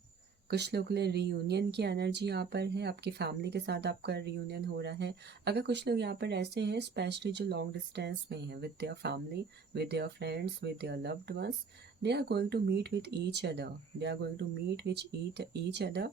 कुछ लोग के लिए रीयूनियन की एनर्जी यहाँ पर है, आपकी फैमिली के साथ आपका रीयूनियन हो रहा है। अगर कुछ लोग यहाँ पर ऐसे हैं स्पेशली जो लॉन्ग डिस्टेंस में हैं, with their family, with their friends, with their loved ones, they are going to meet with each other, they are going to meet which each other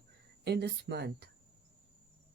in this month.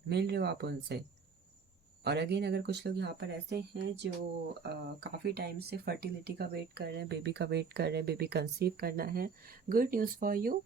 मिल रहे हो आप उनसे। और again अगर कुछ लोग यहाँ पर ऐसे हैं जो काफ़ी टाइम से फर्टिलिटी का वेट कर रहे हैं, बेबी का वेट कर रहे हैं, बेबी कंसीव करना है, good news for you,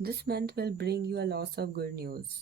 this month will bring you a lots of good news.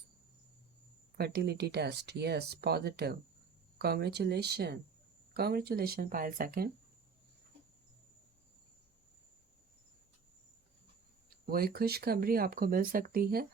Fertility test, yes, positive. Congratulations. Congratulations, pile second. वो एक खुशखबरी आपको मिल सकती है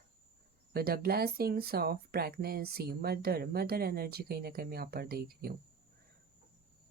with the blessings of pregnancy, mother energy कहीं ना कहीं मैं यहाँ पर देख रही हूँ।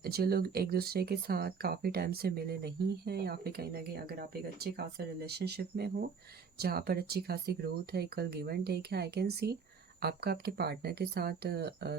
जो लोग एक दूसरे के साथ काफ़ी टाइम से मिले नहीं हैं, या फिर कहीं ना कहीं अगर आप एक अच्छे खासा रिलेशनशिप में हो जहाँ पर अच्छी खासी ग्रोथ है, इक्वल गिव एंड टेक है, आई कैन सी आपका आपके पार्टनर के साथ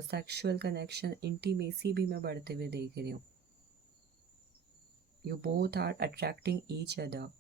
सेक्सुअल कनेक्शन, इंटीमेसी भी मैं बढ़ते हुए देख रही हूँ। You both are attracting each other.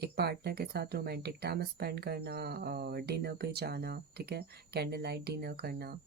एक पार्टनर के साथ रोमांटिक टाइम स्पेंड करना, डिनर पे जाना, ठीक है, कैंडल लाइट डिनर करना,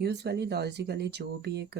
यूजुअली लॉजिकली जो भी एक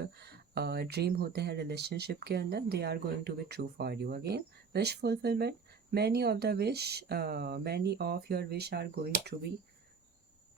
ड्रीम होते हैं रिलेशनशिप के अंदर, they are going to be true for you. Again wish fulfilment, many of the wish, many of your wish are going to be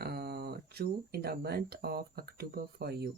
true in the month of October for you.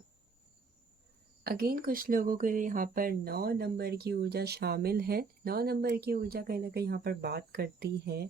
Again कुछ लोगों के लिए यहाँ पर 9 number की ऊर्जा शामिल है। 9 नंबर की ऊर्जा कहीं ना कहीं यहाँ पर बात करती है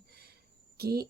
कि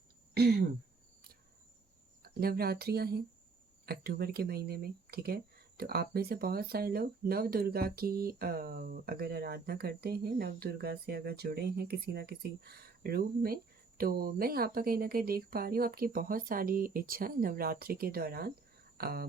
नवरात्रियाँ हैं अक्टूबर के महीने में, ठीक है। तो आप में से बहुत सारे लोग नव दुर्गा की अगर आराधना करते हैं, नव दुर्गा से अगर जुड़े हैं किसी ना किसी रूप में, तो मैं यहाँ पर कहीं ना कहीं देख पा रही हूँ आपकी बहुत सारी इच्छाएं नवरात्रि के दौरान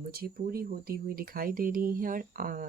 मुझे पूरी होती हुई दिखाई दे रही हैं। और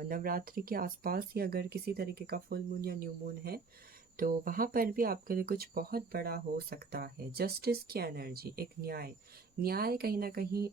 नवरात्रि के आसपास ही अगर किसी तरीके का फुल मून या न्यू मून है तो वहाँ पर भी आपके लिए कुछ बहुत बड़ा हो सकता है। जस्टिस की एनर्जी, एक न्याय कहीं ना कहीं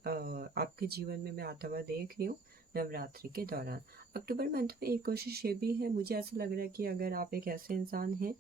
आपके जीवन में मैं आता हुआ देख रही हूँ नवरात्रि के दौरान। अक्टूबर मंथ में एक कोशिश ये भी है, मुझे ऐसा लग रहा है कि अगर आप एक ऐसे इंसान हैं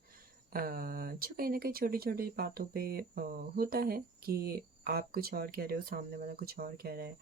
जो कहीं ना कहीं छोटी छोटी बातों पे होता है कि आप कुछ और कह रहे हो, सामने वाला कुछ और कह रहा है,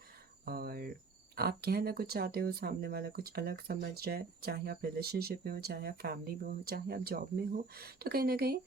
और आप कहना कुछ चाहते हो, सामने वाला कुछ अलग समझ रहा है, चाहे आप रिलेशनशिप में हो, चाहे आप फैमिली में हो, चाहे आप जॉब में हो, तो कहीं ना कहीं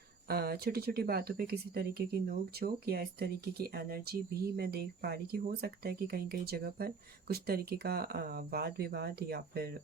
छोटी छोटी बातों पे किसी तरीके की नोक झोंक या इस तरीके की एनर्जी भी मैं देख पा रही कि हो सकता है कि कहीं कहीं जगह पर कुछ तरीके का वाद विवाद या फिर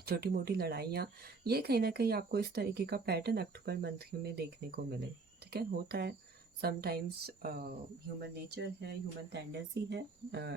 छोटी मोटी लड़ाइयाँ, ये कहीं ना कहीं आपको इस तरीके का पैटर्न अक्टूबर मंथ में देखने को मिले, ठीक है। होता है समटाइम्स, ह्यूमन नेचर है, ह्यूमन टेंडेंसी है,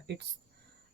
इट्स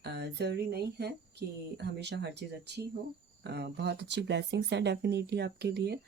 ज़रूरी नहीं है कि हमेशा हर चीज़ अच्छी हो। बहुत अच्छी ब्लेसिंग्स हैं डेफिनेटली आपके लिए,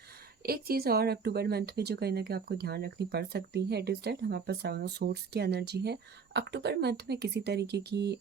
एक चीज़ और अक्टूबर मंथ में जो कहीं ना कहीं आपको ध्यान रखनी पड़ सकती है, इट इज़ दैट हमारे पास सेवन ऑफ सोर्ड्स की एनर्जी है। अक्टूबर मंथ में किसी तरीके की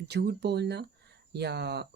झूठ बोलना या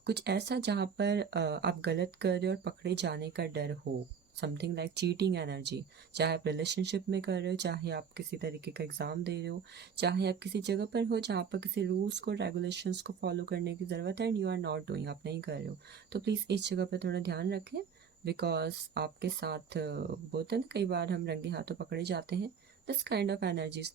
कुछ ऐसा जहाँ पर आप गलत कर रहे हो और पकड़े जाने का डर हो, समथिंग लाइक चीटिंग एनर्जी, चाहे आप रिलेशनशिप में कर रहे हो, चाहे आप किसी तरीके का एग्ज़ाम दे रहे हो, चाहे आप किसी जगह पर हो जहाँ पर किसी रूल्स को रेगुलेशंस को फॉलो करने की ज़रूरत है and you are not doing, आप नहीं कर रहे हो, तो प्लीज़ इस जगह पर थोड़ा ध्यान रखें। बिकॉज आपके साथ बोलते हैं ना, कई बार हम रंगे हाथों पकड़े जाते हैं। This kind of energy is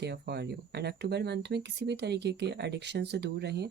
there for you and October month में किसी भी तरीके के एडिक्शन से दूर रहें।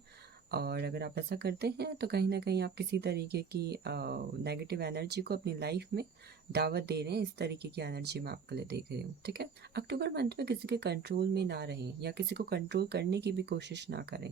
और अगर आप ऐसा करते हैं तो कहीं ना कहीं आप किसी तरीके की नेगेटिव एनर्जी को अपनी लाइफ में दावत दे रहे हैं। इस तरीके की एनर्जी मैं आपके लिए देख रही हूँ, ठीक है। अक्टूबर मंथ में किसी के कंट्रोल में ना रहें या किसी को कंट्रोल करने की भी कोशिश ना करें।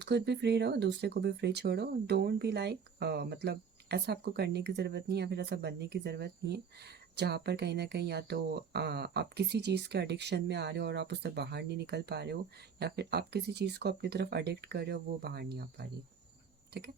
खुद भी फ्री रहो, दूसरे को भी फ्री छोड़ो। डोंट बी लाइक, मतलब ऐसा आपको करने की ज़रूरत नहीं है या फिर ऐसा बनने की ज़रूरत नहीं है जहाँ पर कहीं ना कहीं या तो आप किसी चीज़ के एडिक्शन में आ रहे हो और आप उससे बाहर नहीं निकल पा रहे हो, या फिर आप किसी चीज़ को अपनी तरफ अडिक्ट कर रहे हो, वो बाहर नहीं आ पा रही, ठीक है।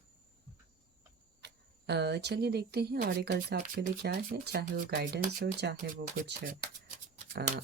चलिए देखते हैं ऑरेकल से आपके लिए क्या है, चाहे वो गाइडेंस हो, चाहे वो कुछ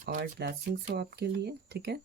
और ब्लेसिंग्स हो आपके लिए, ठीक है।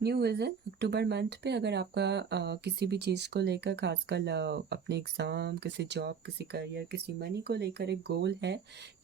न्यू विज़न अक्टूबर मंथ पे अगर आपका किसी भी चीज़ को लेकर, खासकर अपने एग्ज़ाम, किसी जॉब, किसी करियर, किसी मनी को लेकर एक गोल है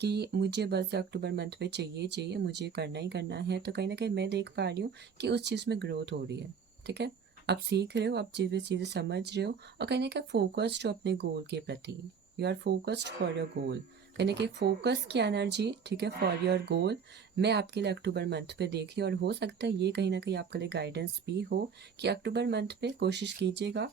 कि मुझे बस अक्टूबर मंथ में चाहिए, मुझे करना ही करना है, तो कहीं ना कहीं मैं देख पा रही हूँ कि उस चीज़ में ग्रोथ हो रही है, ठीक है। आप सीख रहे हो, आप चीज़ें समझ रहे हो और कहीं ना कहीं फोकस्ड हो अपने गोल के प्रति। You are focused for your goal, कहीं ना कहीं फोकस की एनर्जी, ठीक है, फॉर योर गोल मैं आपके लिए अक्टूबर मंथ पे देखी। और हो सकता है ये कहीं ना कहीं आपके लिए गाइडेंस भी हो कि अक्टूबर मंथ पे कोशिश कीजिएगा,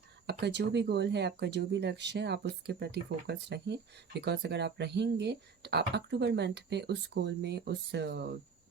आपका जो भी गोल है, आपका जो भी लक्ष्य है, आप उसके प्रति फोकस रहें। बिकॉज अगर आप रहेंगे तो आप अक्टूबर मंथ पे उस गोल में, उस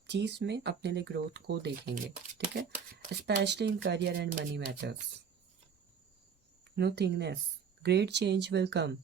चीज़ में अपने लिए ग्रोथ को देखेंगे, ठीक है। Specially in career and money matters, nothingness, great change will come.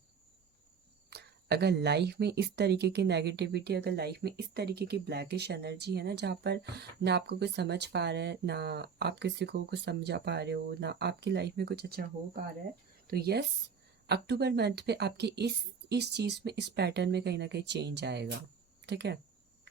अगर लाइफ में इस तरीके की नेगेटिविटी, अगर लाइफ में इस तरीके की ब्लैकिश एनर्जी है ना, जहाँ पर ना आपको कुछ समझ पा रहा है, ना आप किसी को कुछ समझा पा रहे हो, ना आपकी लाइफ में कुछ अच्छा हो पा रहा है, तो यस, अक्टूबर मंथ पे आपके इस चीज़ में, इस पैटर्न में कहीं ना कहीं चेंज आएगा, ठीक है।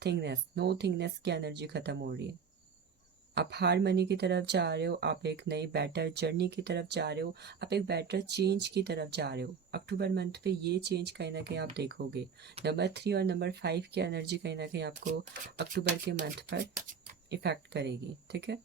थिंगनेस, नो थिंगनेस की एनर्जी खत्म हो रही है। आप हारमनी की तरफ जा रहे हो, आप एक नई बेटर जर्नी की तरफ जा रहे हो, आप एक बेटर चेंज की तरफ जा रहे हो। अक्टूबर मंथ पे ये चेंज कहीं ना कहीं आप देखोगे। नंबर 3 और नंबर 5 की एनर्जी कहीं ना कहीं आपको अक्टूबर के मंथ पर इफेक्ट करेगी, ठीक है।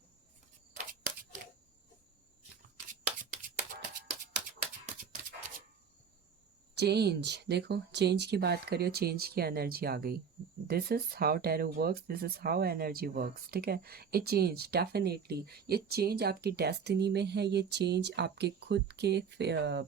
चेंज, देखो चेंज की बात करिए, चेंज की एनर्जी आ गई। This is how tarot works, this is how energy works, ठीक है। ये चेंज डेफिनेटली, ये चेंज आपकी डेस्टिनी में है, ये चेंज आपके खुद के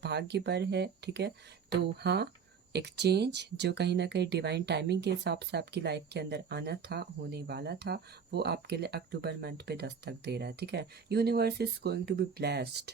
भाग्य पर है, ठीक है। तो हाँ, एक चेंज जो कहीं ना कहीं डिवाइन टाइमिंग के हिसाब से आपकी लाइफ के अंदर आना था, होने वाला था, वो आपके लिए अक्टूबर मंथ पे दस्तक दे रहा है, ठीक है। Universe is going to be blessed,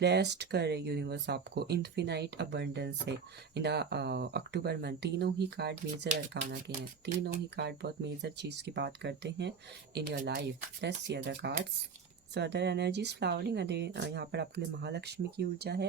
blessed करे यूनिवर्स आपको इन्फिनाइट अबंडेंस से इन अक्टूबर मंथ। तीनों ही कार्ड मेजर अरकाना के हैं, तीनों ही कार्ड बहुत मेजर चीज़ की बात करते हैं in your life. Let's see other cards. So other energies flowering, other यहाँ पर आपके लिए महालक्ष्मी की ऊर्जा है।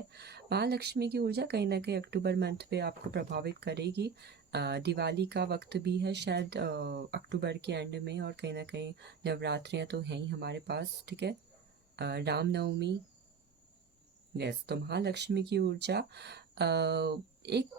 महालक्ष्मी की ऊर्जा कहीं ना कहीं अक्टूबर मंथ पे आपको प्रभावित करेगी। दिवाली का वक्त भी है शायद अक्टूबर के एंड में, और कहीं ना कहीं नवरात्रियाँ तो हैं ही हमारे पास, ठीक है। रामनवमी, यस, तो महालक्ष्मी की ऊर्जा। एक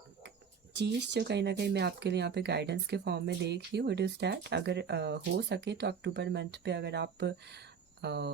चीज़ जो कहीं ना कहीं मैं आपके लिए यहाँ पे गाइडेंस के फॉर्म में देख रही हूँ, इट इज़ डैट अगर हो सके तो अक्टूबर मंथ पे अगर आप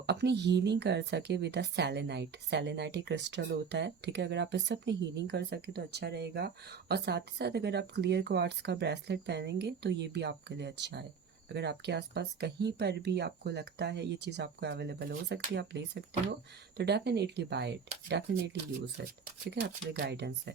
अपनी हीलिंग कर सके विद अ सेलेनाइट, सेलेनाइट एक क्रिस्टल होता है, ठीक है। अगर आप इससे अपनी हीलिंग कर सके तो अच्छा रहेगा। और साथ ही साथ अगर आप क्लियर क्वार्ट्ज का ब्रेसलेट पहनेंगे तो ये भी आपके लिए अच्छा है। अगर आपके आसपास कहीं पर भी आपको लगता है ये चीज़ आपको अवेलेबल हो सकती है, आप ले सकते हो, तो definitely buy it, definitely use it, ठीक है। आपके लिए गाइडेंस है।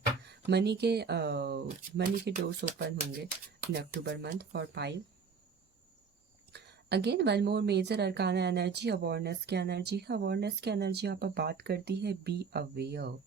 मनी के डोर्स ओपन होंगे in October month for pile. Again one more major arcana energy, awareness की एनर्जी है। अवेयरनेस की एनर्जी यहाँ पर बात करती है बी अवेयर।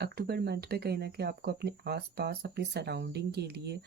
अक्टूबर मंथ पे कहीं ना कहीं आपको अपने आसपास, अपनी सराउंडिंग के लिए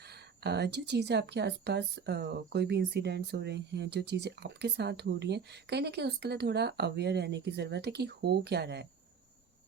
जो चीज़ें आपके आसपास कोई भी इंसिडेंट्स हो रहे हैं, जो चीज़ें आपके साथ हो रही हैं, कहीं ना कहीं उसके लिए थोड़ा अवेयर रहने की ज़रूरत है कि हो क्या रहा है,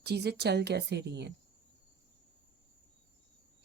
चीज़ें चल कैसे रही हैं।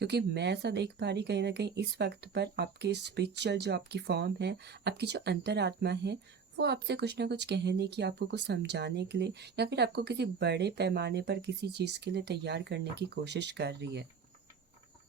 क्योंकि मैं ऐसा देख पा रही कहीं ना कहीं इस वक्त पर आपके स्पिरिचुअल जो आपकी फॉर्म है, आपकी जो अंतरात्मा है, वो आपसे कुछ ना कुछ कहने की, आपको कुछ समझाने के लिए, या फिर आपको किसी बड़े पैमाने पर किसी चीज़ के लिए तैयार करने की कोशिश कर रही है।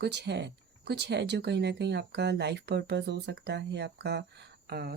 कुछ है, कुछ है जो कहीं ना कहीं आपका लाइफ पर्पस हो सकता है, आपका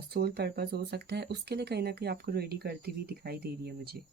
सोल पर्पस हो सकता है, उसके लिए कहीं ना कहीं आपको रेडी करती हुई दिखाई दे रही है मुझे।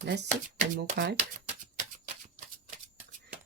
Let's see one more card.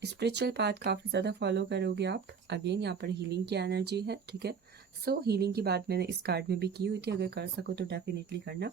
Spiritual path काफ़ी ज़्यादा फॉलो करोगे आप। अगेन यहाँ पर हीलिंग की एनर्जी है, ठीक है। सो हीलिंग की बात मैंने इस कार्ड में भी की हुई थी, अगर कर सको तो डेफिनेटली करना।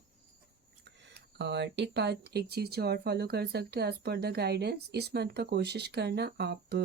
और एक चीज़ जो और फॉलो कर सकते हो एज पर द गाइडेंस, इस मंथ पर कोशिश करना आप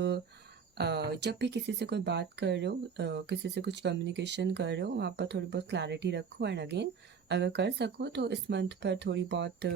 जब भी किसी से कोई बात कर रहे हो, किसी से कुछ कम्युनिकेशन कर रहे हो, वहाँ पर थोड़ी बहुत क्लैरिटी रखो। एंड अगेन अगर कर सको तो इस मंथ पर थोड़ी बहुत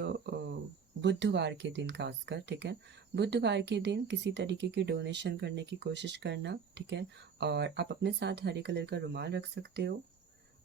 बुधवार के दिन खासकर, ठीक है, बुधवार के दिन किसी तरीके की डोनेशन करने की कोशिश करना, ठीक है। और आप अपने साथ हरे कलर का रुमाल रख सकते हो।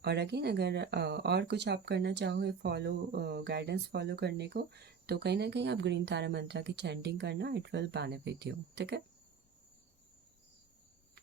और अगेन अगर और कुछ आप करना चाहो फॉलो, गाइडेंस फॉलो करने को, तो कहीं ना कहीं आप ग्रीन तारा मंत्रा की चैंटिंग करना, इट विल बेनिफिट यू, ठीक है।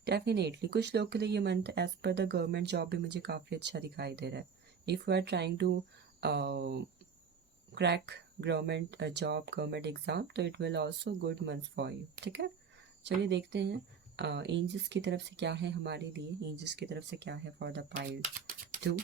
डेफिनेटली कुछ लोग के लिए ये month as per the government job भी मुझे काफ़ी अच्छा दिखाई दे रहा है। If you are trying to crack government job, government exam, तो it will also good month for you, ठीक है। चलिए देखते हैं एंजल्स की तरफ से क्या है हमारे लिए, एंजल्स की तरफ से क्या है फॉर द पाइल 2।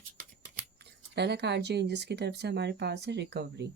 पहला कार्ड जो एंजल्स की तरफ से हमारे पास है, रिकवरी।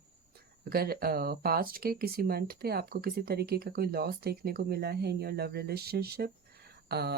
अगर पास्ट के किसी मंथ पे आपको किसी तरीके का कोई लॉस देखने को मिला है in your love relationship,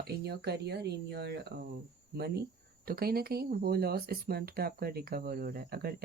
in your career, in your money, तो कहीं ना कहीं वो लॉस इस मंथ पे आपका रिकवर हो रहा है। अगर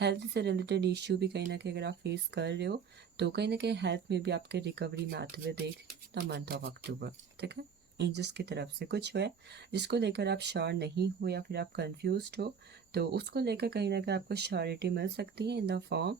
हेल्थ से रिलेटेड इश्यू भी कहीं ना कहीं अगर आप फेस कर रहे हो, तो कहीं ना कहीं हेल्थ में भी आपके रिकवरी में आते हुए देख द मंथ ऑफ अक्टूबर, ठीक है। एंजल्स की तरफ से कुछ है जिसको लेकर आप श्योर नहीं हो या फिर आप कंफ्यूज हो, तो उसको लेकर कहीं ना कहीं आपको श्योरिटी मिल सकती है in the form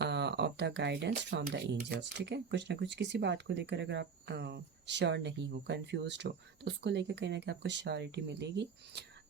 of the guidance from the angels, ठीक है। कुछ ना कुछ किसी बात को लेकर अगर आप श्योर नहीं हो, कंफ्यूज हो, तो उसको लेकर कहीं ना कहीं आपको श्योरिटी मिलेगी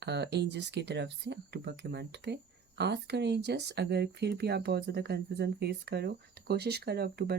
एंजल्स की तरफ से अक्टूबर के मंथ पे। आज कर एंजल्स, अगर फिर भी आप बहुत ज़्यादा कंफ्यूजन फेस करो तो कोशिश करो अक्टूबर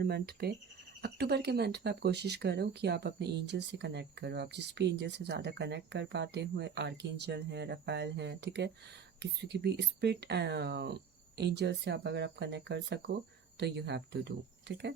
के मंथ पे आप कोशिश करो कि आप अपने एंजल से कनेक्ट करो। आप जिस भी एंजल से ज़्यादा कनेक्ट कर पाते हो, आर्कएंजल हैं, रफाएल हैं, ठीक है, किसी की भी स्पिरिट एंजल से आप अगर आप कनेक्ट कर सको तो यू हैव टू डू, ठीक है।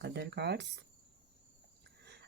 अदर कार्ड्स,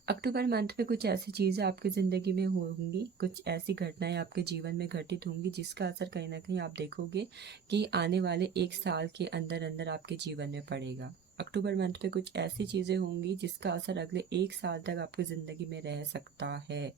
अक्टूबर मंथ में कुछ ऐसी चीज़ें आपकी ज़िंदगी में होंगी, कुछ ऐसी घटनाएं आपके जीवन में घटित होंगी जिसका असर कहीं ना कहीं आप देखोगे कि आने वाले एक साल के अंदर अंदर आपके जीवन में पड़ेगा। अक्टूबर मंथ में कुछ ऐसी चीज़ें होंगी जिसका असर अगले एक साल तक आपकी ज़िंदगी में रह सकता है।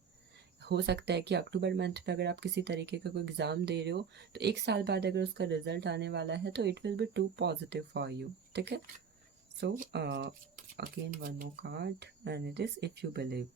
हो सकता है कि अक्टूबर मंथ पे अगर आप किसी तरीके का कोई एग्ज़ाम दे रहे हो, तो एक साल बाद अगर उसका रिजल्ट आने वाला है तो it will be too positive for you, ठीक है। So, again, one more card, and it is if you believe.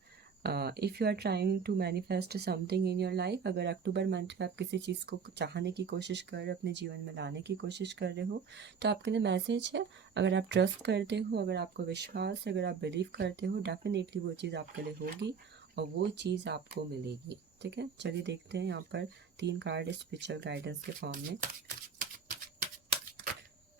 If you are trying to manifest something in your life, अगर अक्टूबर मंथ में आप किसी चीज़ को चाहने की कोशिश कर रहे हो, अपने जीवन में लाने की कोशिश कर रहे हो, तो आपके लिए मैसेज है, अगर आप ट्रस्ट करते हो, अगर आपको विश्वास है, अगर आप बिलीव करते हो, डेफिनेटली वो चीज़ आपके लिए होगी और वो चीज़ आपको मिलेगी, ठीक है। चलिए देखते हैं यहाँ पर 3 कार्ड स्पिरिचुअल गाइडेंस के फॉर्म में।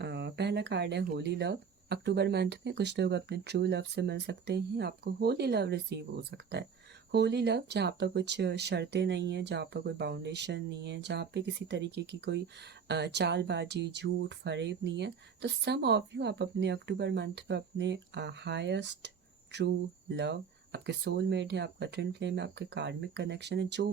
पहला कार्ड है होली लव। अक्टूबर मंथ में कुछ लोग अपने ट्रू लव से मिल सकते हैं, आपको होली लव रिसीव हो सकता है। होली लव जहाँ पर कुछ शर्तें नहीं है, जहाँ पर कोई बाउंडेशन नहीं है, जहाँ पे किसी तरीके की कोई चालबाजी, झूठ, फरेब नहीं है, तो सम ऑफ यू आप अपने अक्टूबर मंथ पर अपने हाईएस्ट ट्रू लव, आपके सोलमेट है, आपका ट्विन फ्लेम है, आपके कार्मिक कनेक्शन है, जो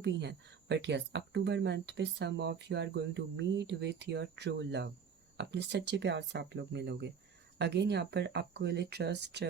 भी हैं, बट यस अक्टूबर मंथ पे some of you are going to meet with your true love, अपने सच्चे प्यार से आप लोग मिलोगे। अगेन यहाँ पर आपको लिए ट्रस्ट,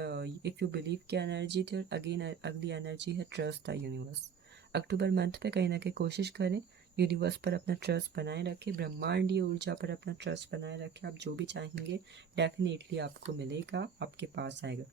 इफ़ यू बिलीव की एनर्जी थी, और अगेन अगली एनर्जी है trust the universe. October month पे कहीं ना कहीं कोशिश करें यूनिवर्स पर अपना ट्रस्ट बनाए रखें, ब्रह्मांडीय ऊर्जा पर अपना ट्रस्ट बनाए रखें। आप जो भी चाहेंगे डेफिनेटली आपको मिलेगा, आपके पास आएगा।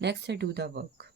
नेक्स्ट है do the work.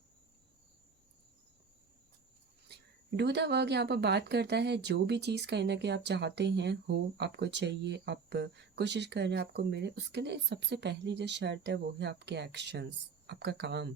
Do the work यहाँ पर बात करता है जो भी चीज़ कहीं ना कहीं आप चाहते हैं हो, आपको चाहिए, आप कोशिश कर रहे हैं आपको मिले, उसके लिए सबसे पहली जो शर्त है वो है आपके एक्शंस, आपका काम।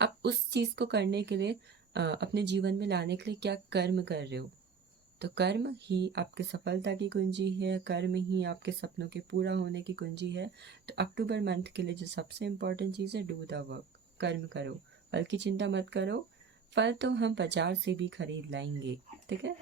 आप उस चीज़ को करने के लिए अपने जीवन में लाने के लिए क्या कर्म कर रहे हो, तो कर्म ही आपके सफलता की कुंजी है, कर्म ही आपके सपनों के पूरा होने की कुंजी है। तो अक्टूबर मंथ के लिए जो सबसे इम्पोर्टेंट चीज़ है, डू द वर्क, कर्म करो, फल की चिंता मत करो। फल तो हम बाजार से भी खरीद लाएंगे, ठीक है।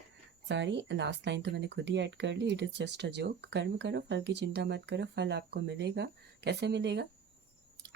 सॉरी, लास्ट लाइन तो मैंने खुद ही ऐड कर ली, it is just a joke. कर्म करो, फल की चिंता मत करो, फल आपको मिलेगा। कैसे मिलेगा?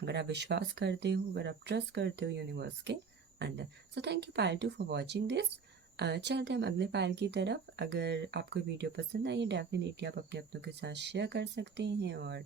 अगर आप विश्वास करते हो, अगर आप ट्रस्ट करते हो यूनिवर्स के अंदर। So thank you Payal 2 for watching this. चलते हम अगले पायल की तरफ। अगर आपको वीडियो पसंद आई है, डेफिनेटली आप अपने अपनों के साथ शेयर कर सकते हैं, और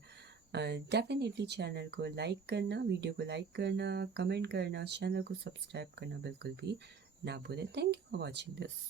डेफिनेटली चैनल को लाइक करना, वीडियो को लाइक करना, कमेंट करना, चैनल को सब्सक्राइब करना बिल्कुल भी ना भूलें। Thank you for watching this.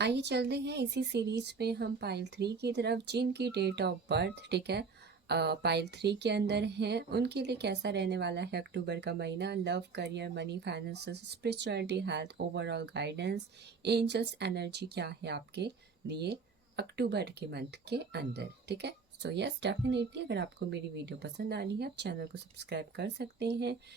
आइए चलते हैं इसी सीरीज में हम पाइल 3 की तरफ, जिनकी डेट ऑफ बर्थ, ठीक है, पाइल 3 के अंदर हैं, उनके लिए कैसा रहने वाला है अक्टूबर का महीना। Love, career, money, finances, spirituality, health, overall guidance, angels energy क्या है आपके लिए अक्टूबर के मंथ के अंदर, ठीक है। सो यस, डेफिनेटली अगर आपको मेरी वीडियो पसंद आ रही है, आप चैनल को सब्सक्राइब कर सकते हैं,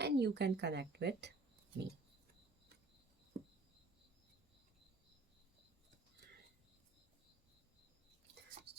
and you can connect with me.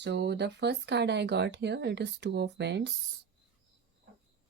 So the first card I got here, it is Two of Wands.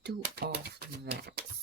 Two of Wands.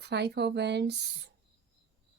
Five of Wands.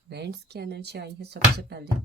Wands की एनर्जी आई है सबसे पहले।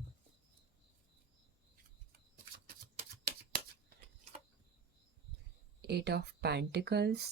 Eight of Pentacles.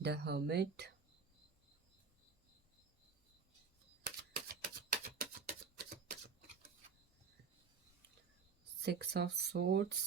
The Hermit. Six of Swords.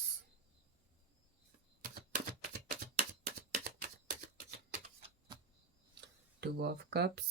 Two of Cups.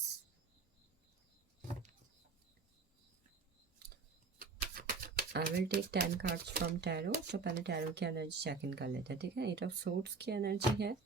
I will take 10 cards from Tarot. तो पहले Tarot की energy check in कर लेते हैं, ठीक है। Eight of Swords की एनर्जी है।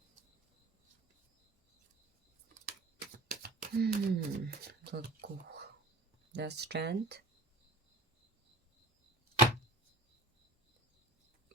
The Strength.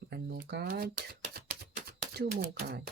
One more card. Two more card.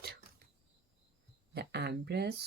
The Empress.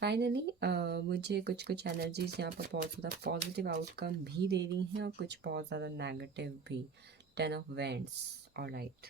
Finally मुझे कुछ कुछ एनर्जीज यहाँ पर बहुत ज़्यादा पॉजिटिव आउटकम भी दे रही हैं, और कुछ बहुत ज़्यादा नेगेटिव भी। 10 ऑफ वेंड्स, ऑलराइट।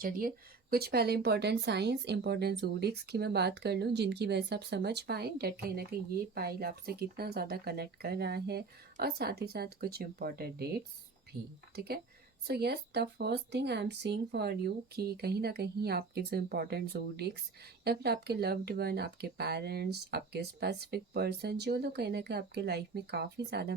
चलिए कुछ पहले इंपॉर्टेंट साइंस, इंपॉर्टेंट ज़ोडिक्स की मैं बात कर लूँ, जिनकी वजह से आप समझ पाए डेट कहीं ना कहीं ये पाइल आपसे कितना ज़्यादा कनेक्ट कर रहा है, और साथ ही साथ कुछ इंपॉर्टेंट डेट्स भी, ठीक है। So yes, the first thing I am seeing for you कि कहीं ना कहीं आपके जो इम्पोर्टेंट ज़ोडिक्स, या फिर आपके लव्ड वन, आपके पेरेंट्स, आपके स्पेसिफिक पर्सन, जो लोग कहीं ना कहीं आपके लाइफ में काफ़ी ज़्यादा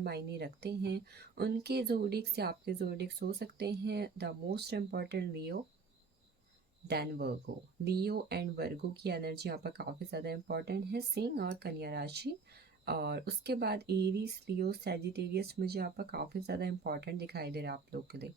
मायने रखते हैं, उनके ज़ोडिक्स या आपके ज़ोडिक्स हो सकते हैं। The most important Leo, then Virgo. Leo and Virgo की एनर्जी यहाँ पर काफ़ी ज़्यादा इंपॉर्टेंट है, सिंह और कन्या राशि। और उसके बाद एरीज, लियो, सैजिटेरियस मुझे यहाँ पर काफ़ी ज़्यादा इंपॉर्टेंट दिखाई दे रहा है आप लोग के लिए।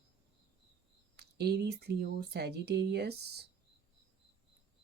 एरीज, लियो, सैजिटेरियस,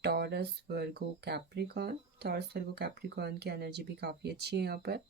टॉरस, वर्गो, कैप्रिकॉन। टॉरस, वर्गो, कैप्रिकॉन की एनर्जी भी काफ़ी अच्छी है यहाँ पर।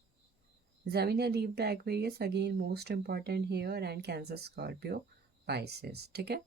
ज़मीना, Libra, Aquarius again most important hair, and cancer, Scorpio, Pisces, ठीक है।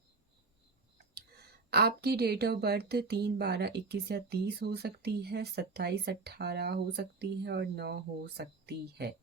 आपकी डेट ऑफ बर्थ 3, 12, 21 या 30 हो सकती है, 27, 18 हो सकती है, और 9 हो सकती है।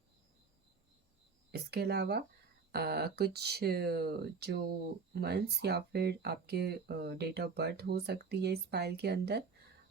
इसके अलावा कुछ जो मंथ्स या फिर आपके डेट ऑफ बर्थ हो सकती है इस फाइल के अंदर,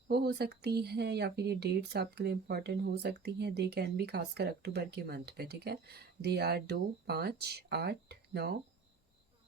वो हो सकती है, या फिर ये डेट्स आपके लिए इम्पोर्टेंट हो सकती हैं। दे कैन भी, खासकर अक्टूबर के मंथ पे, ठीक है। दे आर 2, 5, 8, 9,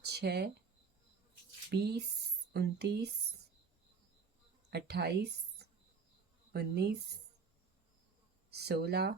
6, 20, 29, 28, 19, 16,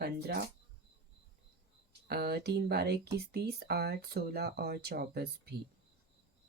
15, 3, 12, 21, 30, 8, 16 और 24 भी।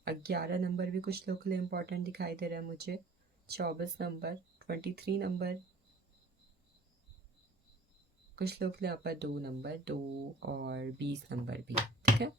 11 नंबर भी कुछ लोग के लिए इम्पोर्टेंट दिखाई दे रहा है मुझे। 24 नंबर, 23 नंबर, कुछ लोग के लिए यहाँ पर 2 नंबर, 2 और 20 नंबर भी, ठीक है।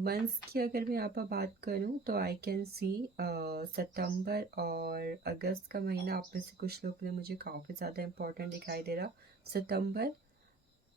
मंथ्स की अगर मैं यहाँ पर बात करूँ तो आई कैन सी सितंबर और अगस्त का महीना आप में से कुछ लोग के लिए मुझे काफ़ी ज़्यादा इम्पोर्टेंट दिखाई दे रहा। सितंबर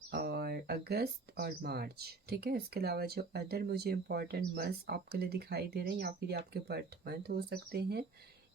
और अगस्त और मार्च, ठीक है। इसके अलावा जो अदर मुझे इम्पॉर्टेंट मंथ्स आपके लिए दिखाई दे रहे हैं या फिर आपके बर्थ मंथ हो सकते हैं,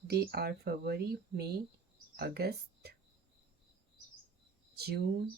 दे आर फरवरी, मई, अगस्त, जून।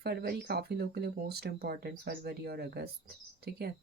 फरवरी काफ़ी लोगों के लिए मोस्ट इम्पॉर्टेंट, फरवरी और अगस्त, ठीक है,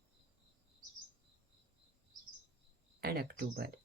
एंड अक्टूबर।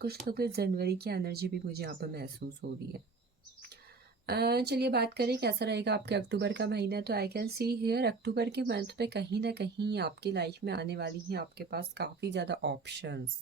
कुछ लोगों के जनवरी की एनर्जी भी मुझे यहाँ पर महसूस हो रही है। चलिए बात करें कैसा रहेगा आपके अक्टूबर का महीना। तो आई कैन सी हियर अक्टूबर के मंथ पे कहीं ना कहीं आपकी लाइफ में आने वाली हैं आपके पास काफ़ी ज़्यादा ऑप्शंस।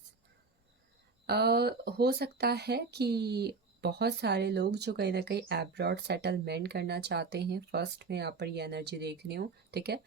हो सकता है कि बहुत सारे लोग जो कहीं ना कहीं एब्रॉड सेटलमेंट करना चाहते हैं, फर्स्ट में यहाँ पर ये एनर्जी देख रही हूँ, ठीक है।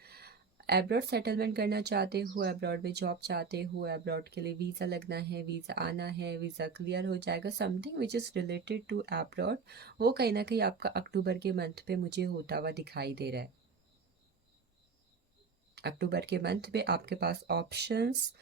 एब्रॉड सेटलमेंट करना चाहते हो, एब्रॉड में जॉब चाहते हो, एब्रॉड के लिए वीज़ा लगना है, वीज़ा आना है, वीज़ा क्लियर हो जाएगा, something which is related to abroad, वो कहीं ना कहीं आपका अक्टूबर के मंथ पे मुझे होता हुआ दिखाई दे रहा है। अक्टूबर के मंथ पे आपके पास ऑप्शंस,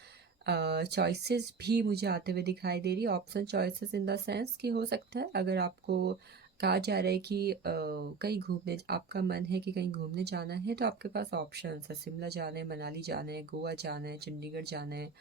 चॉइसेस भी मुझे आते हुए दिखाई दे रही है। Option choices in the sense कि हो सकता है अगर आपको कहा जा रहा है कि कहीं घूमने आपका मन है कि कहीं घूमने जाना है, तो आपके पास ऑप्शंस है, शिमला जाना है, मनाली जाना है, गोवा जाना है, चंडीगढ़ जाना है,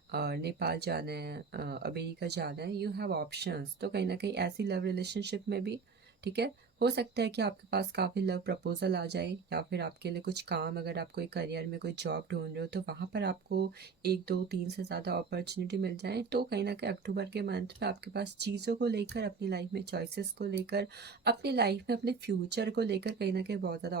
नेपाल जाना है, अमेरिका जाना है, यू हैव ऑप्शंस। तो कहीं ना कहीं ऐसी लव रिलेशनशिप में भी, ठीक है, हो सकता है कि आपके पास काफ़ी लव प्रपोजल आ जाए, या फिर आपके लिए कुछ काम, अगर आप कोई करियर में कोई जॉब ढूंढ रहे हो तो वहाँ पर आपको एक दो तीन से ज़्यादा अपॉर्चुनिटी मिल जाए। तो कहीं ना कहीं अक्टूबर के मंथ में आपके पास चीज़ों को लेकर, अपनी लाइफ में चॉइसेस को लेकर, अपनी लाइफ में अपने फ्यूचर को लेकर कहीं ना कहीं बहुत ज़्यादा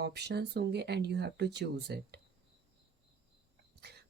ऑप्शंस होंगे and you have to choose it.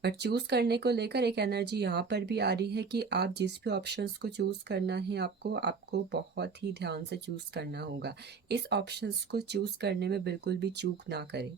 But choose करने को लेकर एक एनर्जी यहाँ पर भी आ रही है कि आप जिस भी ऑप्शंस को चूज़ करना है, आपको आपको बहुत ही ध्यान से चूज़ करना होगा। इस ऑप्शंस को चूज़ करने में बिल्कुल भी चूक ना करें।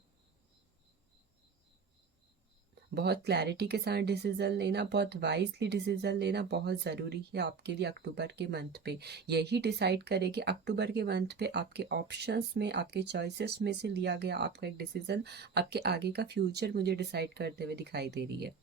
बहुत क्लैरिटी के साथ डिसीजन लेना, बहुत वाइजली डिसीजन लेना बहुत ज़रूरी है आपके लिए अक्टूबर के मंथ पे। यही डिसाइड करे कि अक्टूबर के मंथ पे आपके ऑप्शंस में, आपके चॉइसेस में से लिया गया आपका एक डिसीजन आपके आगे का फ्यूचर मुझे डिसाइड करते हुए दिखाई दे रही है।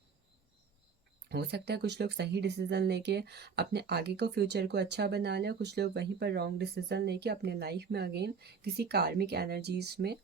हो सकता है कुछ लोग सही डिसीजन लेके अपने आगे को फ्यूचर को अच्छा बना लें, और कुछ लोग वहीं पर रॉन्ग डिसीजन लेके अपने लाइफ में अगेन किसी कार्मिक एनर्जीज में,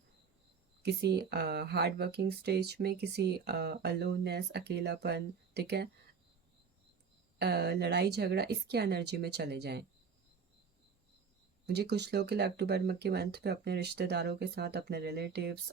किसी हार्ड वर्किंग स्टेज में, किसी अलोननेस, अकेलापन, ठीक है, लड़ाई झगड़ा, इसकी एनर्जी में चले जाएं। मुझे कुछ लोगों के लिए अक्टूबर के मंथ पे अपने रिश्तेदारों के साथ, अपने रिलेटिव्स,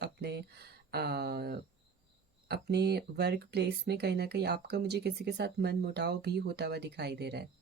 अपने वर्क प्लेस में कहीं ना कहीं आपका मुझे किसी के साथ मन मुटाव भी होता हुआ दिखाई दे रहा है।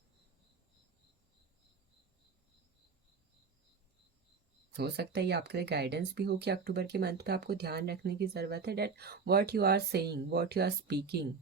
हो सकता है ये आपके लिए गाइडेंस भी हो कि अक्टूबर के मंथ पे आपको ध्यान रखने की ज़रूरत है that what you are saying, what you are speaking,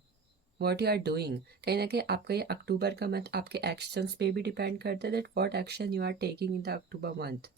what you are doing. कहीं ना कहीं आपका ये अक्टूबर का मंथ आपके एक्शंस पे भी डिपेंड करता है, that what action you are taking in the October month.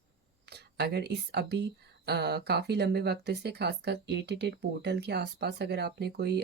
अगर इस अभी काफ़ी लंबे वक्त से, खासकर 88 पोर्टल के आसपास अगर आपने कोई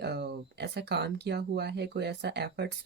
ऐसा काम किया हुआ है, कोई ऐसा एफर्ट्स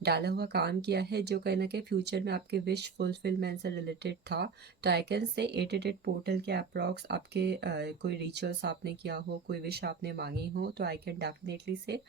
डाला हुआ काम किया है जो कहीं ना कहीं फ्यूचर में आपके विश फुलफिलमेंट से रिलेटेड था, तो आई कैन से 88 पोर्टल के अप्रॉक्स आपके कोई रिचुअल्स आपने किया हो, कोई विश आपने मांगी हो, तो आई कैन डेफिनेटली से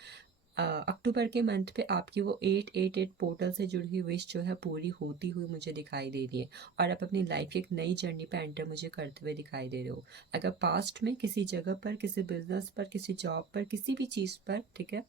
अक्टूबर के मंथ पे आपकी वो 888 पोर्टल से जुड़ी हुई विश जो है पूरी होती हुई मुझे दिखाई दे रही है, और आप अपनी लाइफ की एक नई जर्नी पे एंटर मुझे करते हुए दिखाई दे रहे हो। अगर पास्ट में किसी जगह पर, किसी बिजनेस पर, किसी जॉब पर, किसी भी चीज़ पर, ठीक है,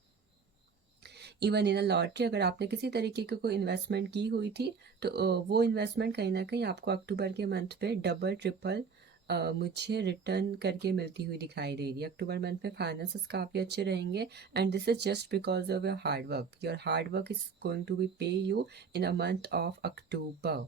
इवन इन अ लॉटरी, अगर आपने किसी तरीके की कोई इन्वेस्टमेंट की हुई थी, तो वो इन्वेस्टमेंट कहीं ना कहीं आपको अक्टूबर के मंथ पे डबल ट्रिपल मुझे रिटर्न करके मिलती हुई दिखाई दे रही है। अक्टूबर मंथ में फाइनेंसेस काफ़ी अच्छे रहेंगे, and this is just because of your hard work. Your hard work is going to be pay you in a month of October.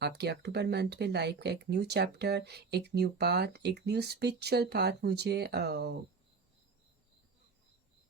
आपके अक्टूबर मंथ पे लाइफ का एक न्यू चैप्टर, एक न्यू पाथ, एक new spiritual path मुझे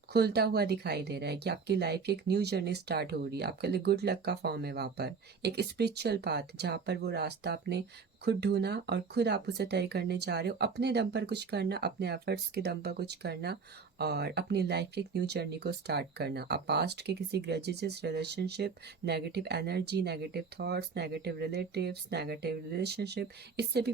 खुलता हुआ दिखाई दे रहा है कि आपकी लाइफ की एक न्यू जर्नी स्टार्ट हो रही है। आपके लिए गुड लक का फॉर्म है वहाँ पर, एक स्पिरिचुअल पाथ जहाँ पर वो रास्ता आपने खुद ढूंढा और खुद आप उसे तय करने जा रहे हो, अपने दम पर कुछ करना, अपने एफर्ट्स के दम पर कुछ करना, और अपनी लाइफ की एक न्यू जर्नी को स्टार्ट करना। आप पास्ट के किसी grudges, relationship, negative energy, negative thoughts, negative relatives, negative relationship, इससे भी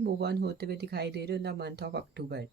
मूव ऑन होते हुए दिखाई दे रहे हो इन द मंथ ऑफ अक्टूबर।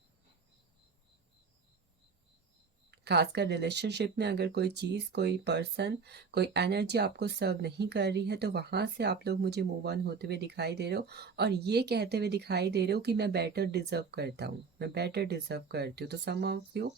खासकर रिलेशनशिप में अगर कोई चीज़, कोई पर्सन, कोई एनर्जी आपको सर्व नहीं कर रही है तो वहाँ से आप लोग मुझे मूव ऑन होते हुए दिखाई दे रहे हो और ये कहते हुए दिखाई दे रहे हो कि मैं बेटर डिज़र्व करता हूँ, मैं बेटर डिज़र्व करती हूँ। तो सम ऑफ यू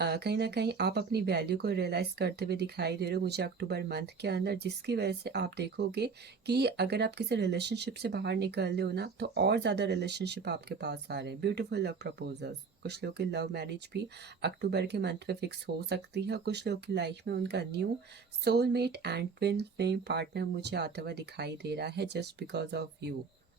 कहीं ना कहीं आप अपनी वैल्यू को रियलाइज़ करते हुए दिखाई दे रहे हो मुझे अक्टूबर मंथ के अंदर, जिसकी वजह से आप देखोगे कि अगर आप किसी रिलेशनशिप से बाहर निकल रहे हो ना तो और ज़्यादा रिलेशनशिप आपके पास आ रहे हैं, ब्यूटीफुल लव प्रपोजल्स। कुछ लोग की लव मैरिज भी अक्टूबर के मंथ पे फिक्स हो सकती है। कुछ लोग की लाइफ में उनका new soulmate and twin flame partner मुझे आता हुआ दिखाई दे रहा है just because of you.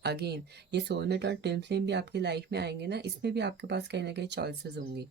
Again ये सोलमेट और ट्विन फ्लेम भी आपकी लाइफ में आएंगे ना, इसमें भी आपके पास कहीं ना कहीं चॉइसेस होंगी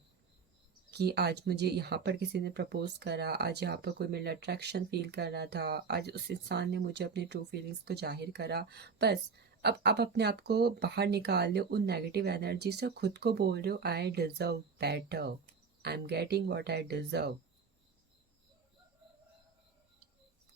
कि आज मुझे यहाँ पर किसी ने प्रपोज करा, आज यहाँ पर कोई मेरा अट्रैक्शन फील कर रहा था, आज उस इंसान ने मुझे अपनी ट्रू फीलिंग्स को जाहिर करा। बस अब आप अपने आप को बाहर निकाल लो उन नेगेटिव एनर्जी से, खुद को बोल रहे हो I deserve better, I am getting what I deserve.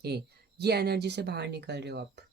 ये एनर्जी से बाहर निकल रहे हो आप।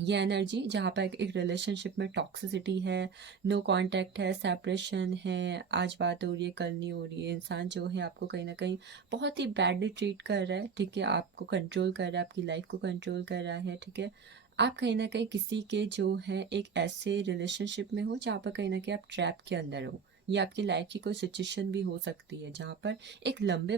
ये एनर्जी जहाँ पर एक रिलेशनशिप में टॉक्सिसिटी है, नो कांटेक्ट है, सेपरेशन है, आज बात हो रही है कल नहीं हो रही है, इंसान जो है आपको कहीं ना कहीं बहुत ही बैडली ट्रीट कर रहा है, ठीक है, आपको कंट्रोल कर रहा है, आपकी लाइफ को कंट्रोल कर रहा है, ठीक है। आप कहीं ना कहीं किसी के जो है एक ऐसे रिलेशनशिप में हो जहाँ पर कहीं ना कहीं आप ट्रैप के अंदर हो। ये आपकी लाइफ की कोई सिचुएशन भी हो सकती है जहाँ पर एक लंबे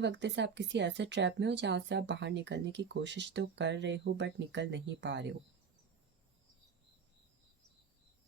वक्त से आप किसी ऐसे ट्रैप में हो जहाँ से आप बाहर निकलने की कोशिश तो कर रहे हो बट निकल नहीं पा रहे हो।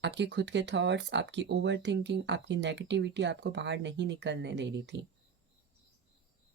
आपके खुद के थॉट्स, आपकी ओवर थिंकिंग, आपकी नेगेटिविटी आपको बाहर नहीं निकलने दे रही थी।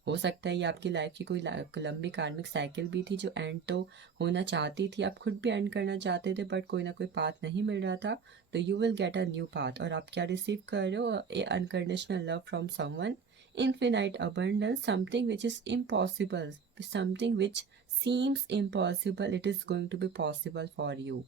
हो सकता है ये आपकी लाइफ की कोई लंबी कार्मिक साइकिल भी थी जो एंड तो होना चाहती थी, आप खुद भी एंड करना चाहते थे बट कोई ना कोई पाथ नहीं मिल रहा था। तो you will get a new path और आप क्या रिसीव कर रहे हो, a unconditional love from someone, infinite abundance, something which is impossible, something which seems impossible, it is going to be possible for you.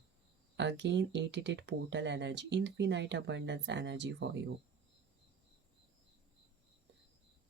Again 88 portal energy, infinite abundance energy for you.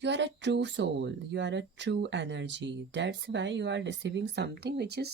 You are a true soul, you are a true energy, that's why you are receiving something which is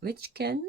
which can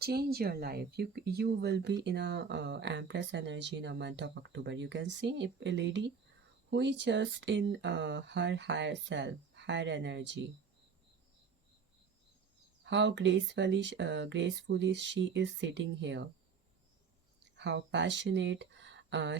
change your life. You will be in a empress energy in a month of October. You can see if a lady who is just in her higher self, higher energy, how gracefully she is sitting here, how passionate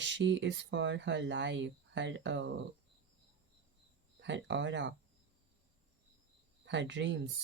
she is for her life, her aura, her dreams.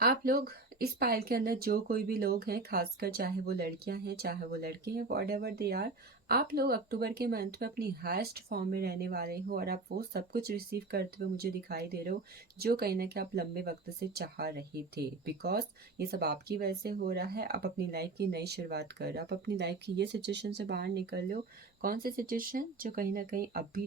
आप लोग इस पायल के अंदर जो कोई भी लोग हैं, खासकर चाहे वो लड़कियां हैं चाहे वो लड़के हैं, वॉट एवर दे आर, आप लोग अक्टूबर के मंथ में अपनी हाईएस्ट फॉर्म में रहने वाले हो और आप वो सब कुछ रिसीव करते हुए मुझे दिखाई दे रहे हो जो कहीं ना कहीं आप लंबे वक्त से चाह रहे थे। बिकॉज ये सब आपकी वजह से हो रहा है। आप अपनी लाइफ की नई शुरुआत कर रहे हो, आप अपनी लाइफ की ये सिचुएशन से बाहर निकल लो। कौन सी सिचुएशन? जो कहीं ना कहीं अभी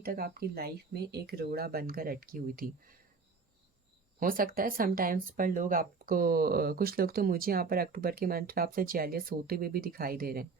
तक आपकी लाइफ में एक रोड़ा बनकर अटकी हुई थी। हो सकता है समटाइम्स पर लोग आपको कुछ लोग तो मुझे यहाँ पर अक्टूबर के मंथ में आपसे जेलियस होते हुए भी दिखाई दे रहे हैं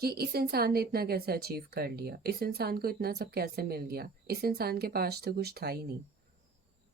कि इस इंसान ने इतना कैसे अचीव कर लिया, इस इंसान को इतना सब कैसे मिल गया, इस इंसान के पास तो कुछ था ही नहीं,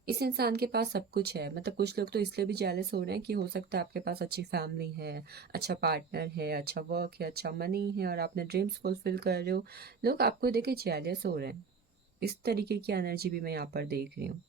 इस इंसान के पास सब कुछ है। मतलब कुछ लोग तो इसलिए भी जेलस हो रहे हैं कि हो सकता है आपके पास अच्छी फैमिली है, अच्छा पार्टनर है, अच्छा वर्क है, अच्छा मनी है और आपने ड्रीम्स फुलफिल कर रहे हो। लोग आपको देखे जेलस हो रहे हैं। इस तरीके की एनर्जी भी मैं यहाँ पर देख रही हूँ।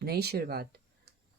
नई शुरुआत,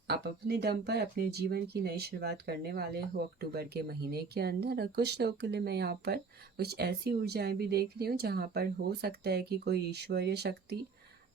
आप अपने दम पर अपने जीवन की नई शुरुआत करने वाले हो अक्टूबर के महीने के अंदर। और कुछ लोगों के लिए मैं यहाँ पर कुछ ऐसी ऊर्जाएं भी देख रही हूँ जहाँ पर हो सकता है कि कोई ईश्वरीय शक्ति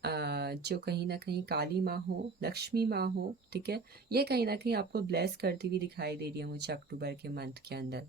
जो कहीं ना कहीं काली माँ हो, लक्ष्मी माँ हो, ठीक है, ये कहीं ना कहीं आपको ब्लेस करती हुई दिखाई दे रही है मुझे अक्टूबर के मंथ के अंदर।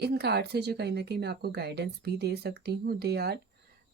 इन कार्ड से जो कहीं ना कहीं मैं आपको गाइडेंस भी दे सकती हूँ, दे आर,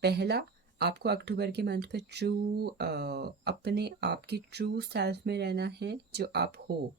पहला, आपको अक्टूबर के मंथ पे अपने आप की ट्रू सेल्फ में रहना है जो आप हो।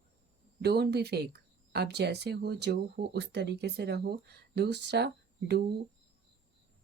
डोंट बी फेक, आप जैसे हो जो हो उस तरीके से रहो। दूसरा, डू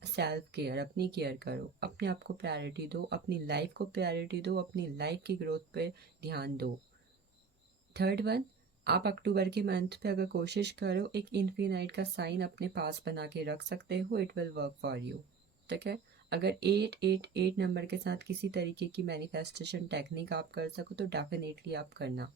सेल्फ केयर, अपनी केयर करो, अपने आप को प्रायोरिटी दो, अपनी लाइफ को प्रायोरिटी दो, अपनी लाइफ की ग्रोथ पे ध्यान दो। थर्ड वन, आप अक्टूबर के मंथ पे अगर कोशिश करो एक इन्फिनाइट का साइन अपने पास बना के रख सकते हो, it will work for you, ठीक है। अगर 888 नंबर के साथ किसी तरीके की मैनिफेस्टेशन टेक्निक आप कर सको तो डेफिनेटली आप करना।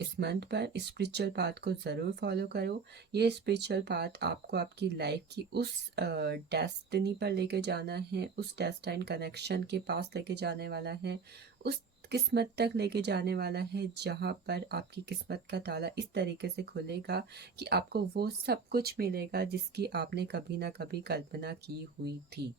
इस मंथ पर स्पिरिचुअल पाथ को ज़रूर फॉलो करो। ये स्पिरिचुअल पाथ आपको आपकी लाइफ की उस डेस्टिनी पर लेके जाना है, उस डेस्टाइन कनेक्शन के पास लेके जाने वाला है, उस किस्मत तक लेके जाने वाला है जहाँ पर आपकी किस्मत का ताला इस तरीके से खुलेगा कि आपको वो सब कुछ मिलेगा जिसकी आपने कभी ना कभी कल्पना की हुई थी।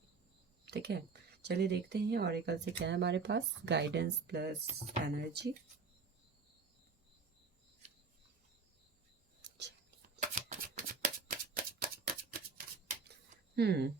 ठीक है, चलिए देखते हैं ऑरेकल से क्या है हमारे पास guidance plus energy.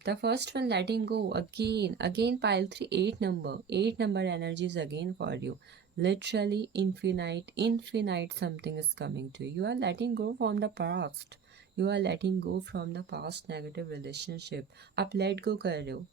The first one, letting go. Again, pile 3, 8 number. 8 number energy is again for you. Literally infinite something is coming to you. You are letting go from the past. You are letting go from the past negative relationship. आप let go कर रहे हो,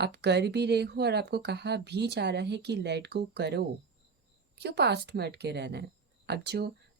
आप कर भी रहे हो और आपको कहा भी जा रहा है कि let go करो। क्यों पास्ट में अटके रहना है? अब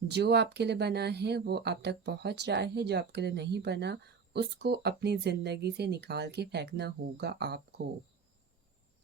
जो आपके लिए बना है वो आप तक पहुंच रहा है, जो आपके लिए नहीं बना उसको अपनी ज़िंदगी से निकाल के फेंकना होगा आपको।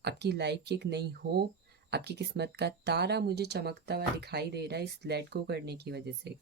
आपकी लाइफ की एक नई होप, आपकी किस्मत का तारा मुझे चमकता हुआ दिखाई दे रहा है इस लेट गो करने की वजह से।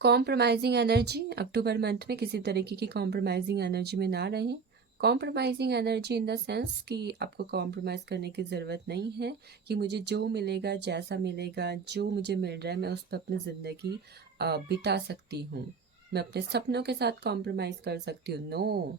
कॉम्प्रोमाइजिंग एनर्जी, अक्टूबर मंथ में किसी तरीके की कॉम्प्रोमाइजिंग एनर्जी में ना रहें। Compromising energy in the sense कि आपको कॉम्प्रोमाइज़ करने की ज़रूरत नहीं है कि मुझे जो मिलेगा, जैसा मिलेगा, जो मुझे मिल रहा है मैं उस पर अपनी ज़िंदगी बिता सकती हूँ, मैं अपने सपनों के साथ कॉम्प्रोमाइज़ कर सकती हूँ। No,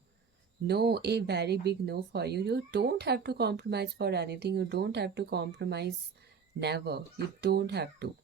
no, a very big no for you. You don't have to compromise for anything, you don't have to compromise, never, you don't have to.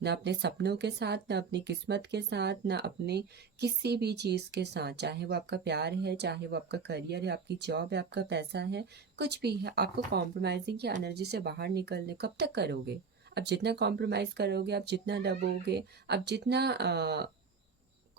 ना अपने सपनों के साथ, ना अपनी किस्मत के साथ, ना अपने किसी भी चीज़ के साथ, चाहे वो आपका प्यार है, चाहे वो आपका करियर है, आपकी जॉब है, आपका पैसा है, कुछ भी है, आपको कॉम्प्रोमाइजिंग की एनर्जी से बाहर निकलने कब तक करोगे? अब जितना कॉम्प्रोमाइज़ करोगे, आप जितना दबोगे, आप जितना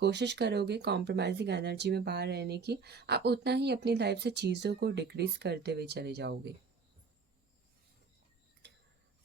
कोशिश करोगे कॉम्प्रोमाइजिंग एनर्जी में बाहर रहने की, आप उतना ही अपनी लाइफ से चीज़ों को डिक्रीज करते हुए चले जाओगे।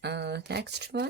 Next one,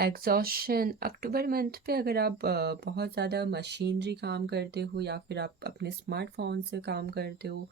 exhaustion. October month पे अगर आप बहुत ज़्यादा मशीनरी काम करते हो या फिर आप अपने स्मार्टफोन से काम करते हो,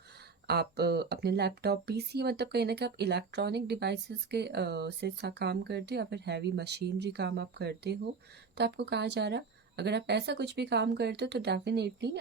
आप अपने लैपटॉप पीसी, मतलब कहीं ना कहीं आप इलेक्ट्रॉनिक डिवाइसेस के काम करते हो या फिर हैवी मशीनरी काम आप करते हो, तो आपको कहा जा रहा, अगर आप ऐसा कुछ भी काम करते हो तो definitely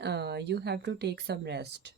you have to take some rest.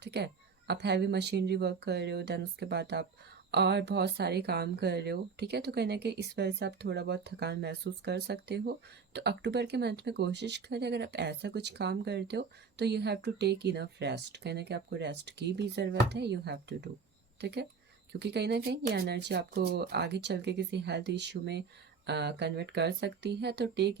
ठीक है, आप हैवी मशीनरी वर्क कर रहे हो, देन उसके बाद आप और बहुत सारे काम कर रहे हो, ठीक है, तो कहीं ना कहीं इस वजह से आप थोड़ा बहुत थकान महसूस कर सकते हो। तो अक्टूबर के मंथ में कोशिश करें, अगर आप ऐसा कुछ काम करते हो तो you have to take enough rest, कहीं ना कहीं आपको रेस्ट की भी ज़रूरत है, यू हैव टू डू। ठीक है, क्योंकि कहीं ना कहीं ये एनर्जी आपको आगे चल के किसी हेल्थ इशू में कन्वर्ट कर सकती है। तो take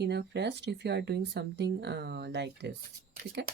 enough rest if you are doing something like this. ठीक है,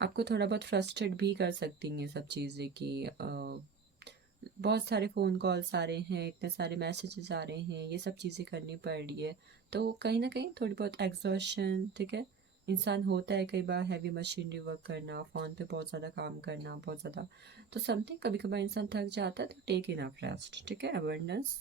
आपको थोड़ा बहुत फ्रस्ट्रेट भी कर सकती हैं ये सब चीज़ें कि बहुत सारे फ़ोन कॉल्स आ रहे हैं, इतने सारे मैसेजेस आ रहे हैं, ये सब चीज़ें करनी पड़ रही है, तो कहीं ना कहीं थोड़ी बहुत एग्जॉशन, ठीक है, इंसान होता है कई बार हैवी मशीनरी वर्क करना, फ़ोन पे बहुत ज़्यादा काम करना, बहुत ज़्यादा, तो समथिंग कभी कभार इंसान थक जाता है, तो टेक इनफ रेस्ट। ठीक है, abundance,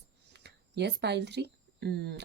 yes pile 3,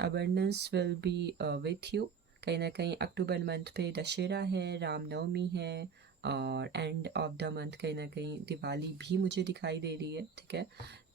abundance will be with you. कहीं ना कहीं अक्टूबर मंथ पे दशहरा है, रामनवमी है, और एंड ऑफ द मंथ कहीं ना कहीं दिवाली भी मुझे दिखाई दे रही है। ठीक है,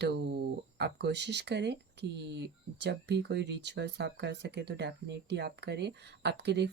तो आप कोशिश करें कि जब भी कोई रिचुअल्स आप कर सके तो डेफिनेटली आप करें। आपके लिए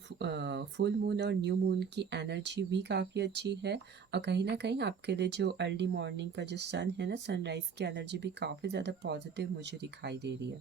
फुल मून और न्यू मून की एनर्जी भी काफ़ी अच्छी है, और कहीं ना कहीं आपके लिए जो अर्ली मॉर्निंग का जो सन है ना, सनराइज़ की एनर्जी भी काफ़ी ज़्यादा पॉजिटिव मुझे दिखाई दे रही है।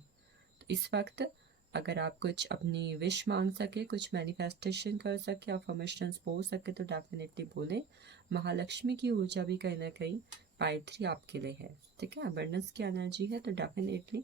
तो इस वक्त अगर आप कुछ अपनी विश मांग सके, कुछ मैनिफेस्टेशन कर सके, अफर्मेशंस बोल सके तो डेफिनेटली बोलें। महालक्ष्मी की ऊर्जा भी कहीं ना कहीं पाई 3 आपके लिए है। ठीक है, अबंडेंस की एनर्जी है, तो definitely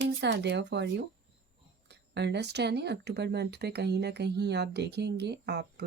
things are there for you. Understanding, October month पे कहीं ना कहीं आप देखेंगे, आप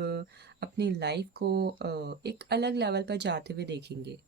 अपनी लाइफ को एक अलग लेवल पर जाते हुए देखेंगे,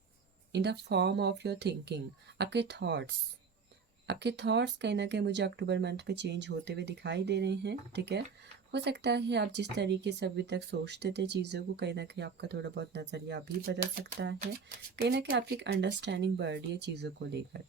इन the form of your thinking. आपके थॉट्स कहीं ना कहीं मुझे अक्टूबर मंथ पे चेंज होते हुए दिखाई दे रहे हैं। ठीक है, हो सकता है आप जिस तरीके से अभी तक सोचते थे चीज़ों को, कहीं ना कहीं आपका थोड़ा बहुत नज़रिया भी बदल सकता है, कहीं ना कहीं आपकी एक अंडरस्टैंडिंग बढ़ रही है चीज़ों को लेकर।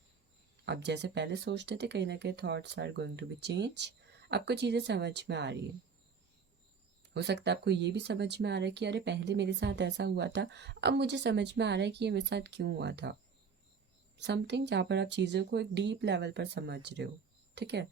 आप जैसे पहले सोचते थे, कहीं ना कहीं thoughts are going to be change, आपको चीज़ें समझ में आ रही है। हो सकता है आपको ये भी समझ में आ रहा है कि अरे पहले मेरे साथ ऐसा हुआ था, अब मुझे समझ में आ रहा है कि ये मेरे साथ क्यों हुआ था। समथिंग जहाँ पर आप चीज़ों को एक डीप लेवल पर समझ रहे हो, ठीक है।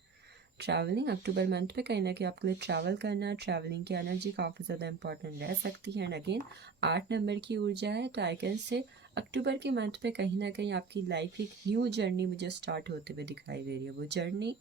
ट्रैवलिंग अक्टूबर मंथ पे कहीं ना कहीं आपके लिए ट्रैवल करना, ट्रैवलिंग की एनर्जी काफ़ी ज़्यादा इंपॉर्टेंट रह सकती है। एंड अगेन 8 नंबर की ऊर्जा है, तो आई कैन से अक्टूबर के मंथ पे कहीं ना कहीं आपकी लाइफ की एक न्यू जर्नी मुझे स्टार्ट होते हुए दिखाई दे रही है। वो जर्नी,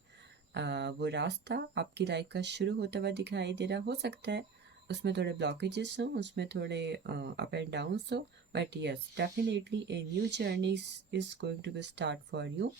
वो रास्ता आपकी लाइफ का शुरू होता हुआ दिखाई दे रहा। हो सकता है उसमें थोड़े ब्लॉकेजेस हो, उसमें थोड़े अप एंड डाउन्स हो, but yes definitely a new journey is going to be start for you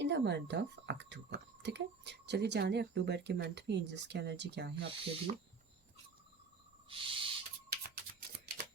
in the month of October, ठीक है। चलिए जाने अक्टूबर के मंथ में एंजल्स की एनर्जी क्या है आपके लिए।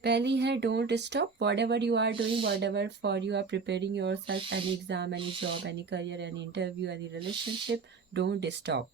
पहली है don't stop whatever you are doing, whatever for you are preparing yourself, any exam, any job, any career, any interview, any relationship, don't stop.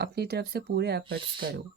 अपनी तरफ से पूरे एफर्ट्स करो,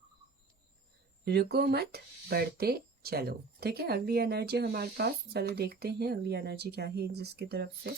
रुको मत, बढ़ते चलो, ठीक है। अगली एनर्जी हमारे पास, चलो देखते हैं अगली एनर्जी क्या है जिसकी तरफ से।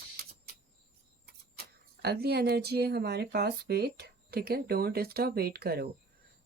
अगली एनर्जी है हमारे पास वेट, ठीक है। डोंट स्टॉप, वेट करो।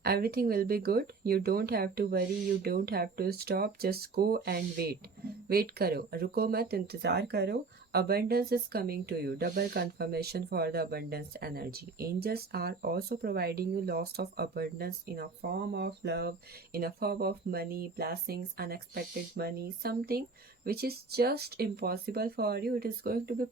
Everything will be good. You don't have to worry. You don't have to stop. Just go and wait. Wait करो, रुको मत, इंतज़ार करो। Abundance is coming to you. Double confirmation for the abundance energy. Angels are also providing you lots of abundance in a form of love, in a form of money, blessings, unexpected money, something which is just impossible for you. It is going to be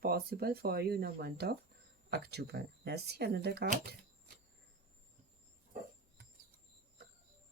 possible for you in a month of October. Let's see another card.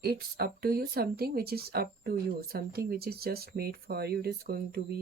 It's up to you, something which is up to you, something which is just made for you, it is going to be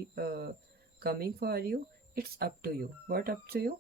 coming for you. It's up to you. What up to you?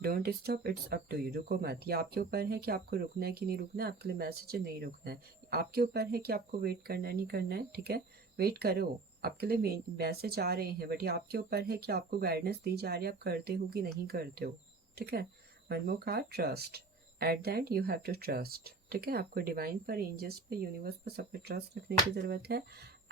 Don't stop, it's up to you. रुको मत, ये आपके ऊपर है कि आपको रुकना है कि नहीं रुकना है। आपके लिए मैसेज है नहीं रुकना है, आपके ऊपर है कि आपको वेट करना है नहीं करना है, ठीक है। वेट करो, आपके लिए मैसेज आ रहे हैं, बट ये आपके ऊपर है कि आपको गाइडेंस दी जा रही है, आप करते हो कि नहीं करते हो, ठीक है। One more card, trust. At the end you have to trust, ठीक है। आपको डिवाइन पर, एंजल्स पर, यूनिवर्स पर, सब पे ट्रस्ट रखने की ज़रूरत है।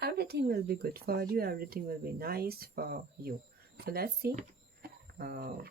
Everything will be good for you, everything will be nice for you. So let's see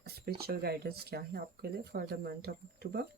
spiritual guidance क्या है आपके लिए for the month of October.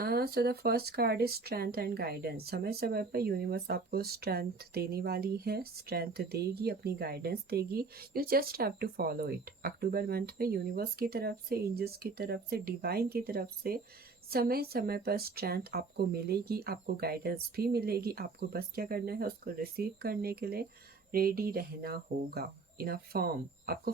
So the first card is strength and guidance. समय समय पर यूनिवर्स आपको strength देने वाली है, स्ट्रेंथ देगी, अपनी गाइडेंस देगी। You just have to follow it. October month में यूनिवर्स की तरफ से, एंजल्स की तरफ से, डिवाइन की तरफ से समय समय पर स्ट्रेंथ आपको मिलेगी, आपको गाइडेंस भी मिलेगी। आपको बस क्या करना है, उसको रिसीव करने के लिए रेडी रहना होगा। इन अ फॉर्म, आपको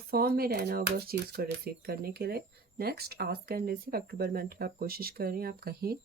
फॉर्म में रहना होगा उस चीज़ को रिसीव करने के लिए। Next ask and receive. October month में आप कोशिश करें, आप कहें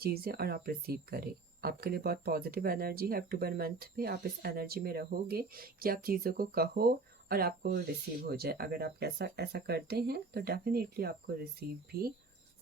चीज़ें और आप रिसीव करें। आपके लिए बहुत पॉजिटिव एनर्जी है अक्टूबर मंथ में। आप इस एनर्जी में रहोगे कि आप चीज़ों को कहो और आपको रिसीव हो जाए। अगर आप ऐसा करते हैं तो डेफिनेटली आपको रिसीव भी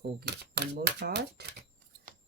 होगी। One more card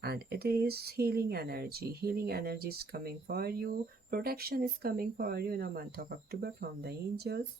and it is healing energy. Healing energy is coming for you. Protection is coming for you in the month of October from the angels.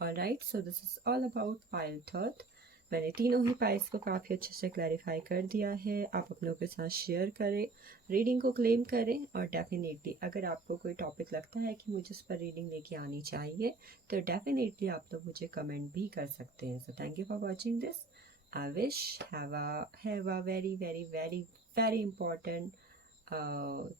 Alright, so this is all about pile thought. मैंने तीनों ही piles को काफ़ी अच्छे से clarify कर दिया है। आप अपनों के साथ शेयर करें, रीडिंग को क्लेम करें, और डेफिनेटली अगर आपको कोई टॉपिक लगता है कि मुझे उस पर रीडिंग लेके आनी चाहिए तो डेफिनेटली आप लोग मुझे कमेंट भी कर सकते हैं। So thank you for watching this. I wish have a very important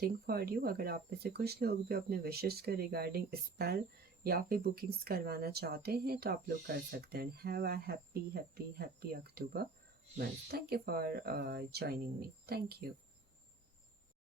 thing for you. अगर आप में से कुछ लोग भी अपने विशेष के रिगार्डिंग स्पेल या फिर बुकिंग्स करवाना चाहते हैं तो आप लोग कर सकते हैं। Have a happy happy happy October month. Thank you for joining me. Thank you.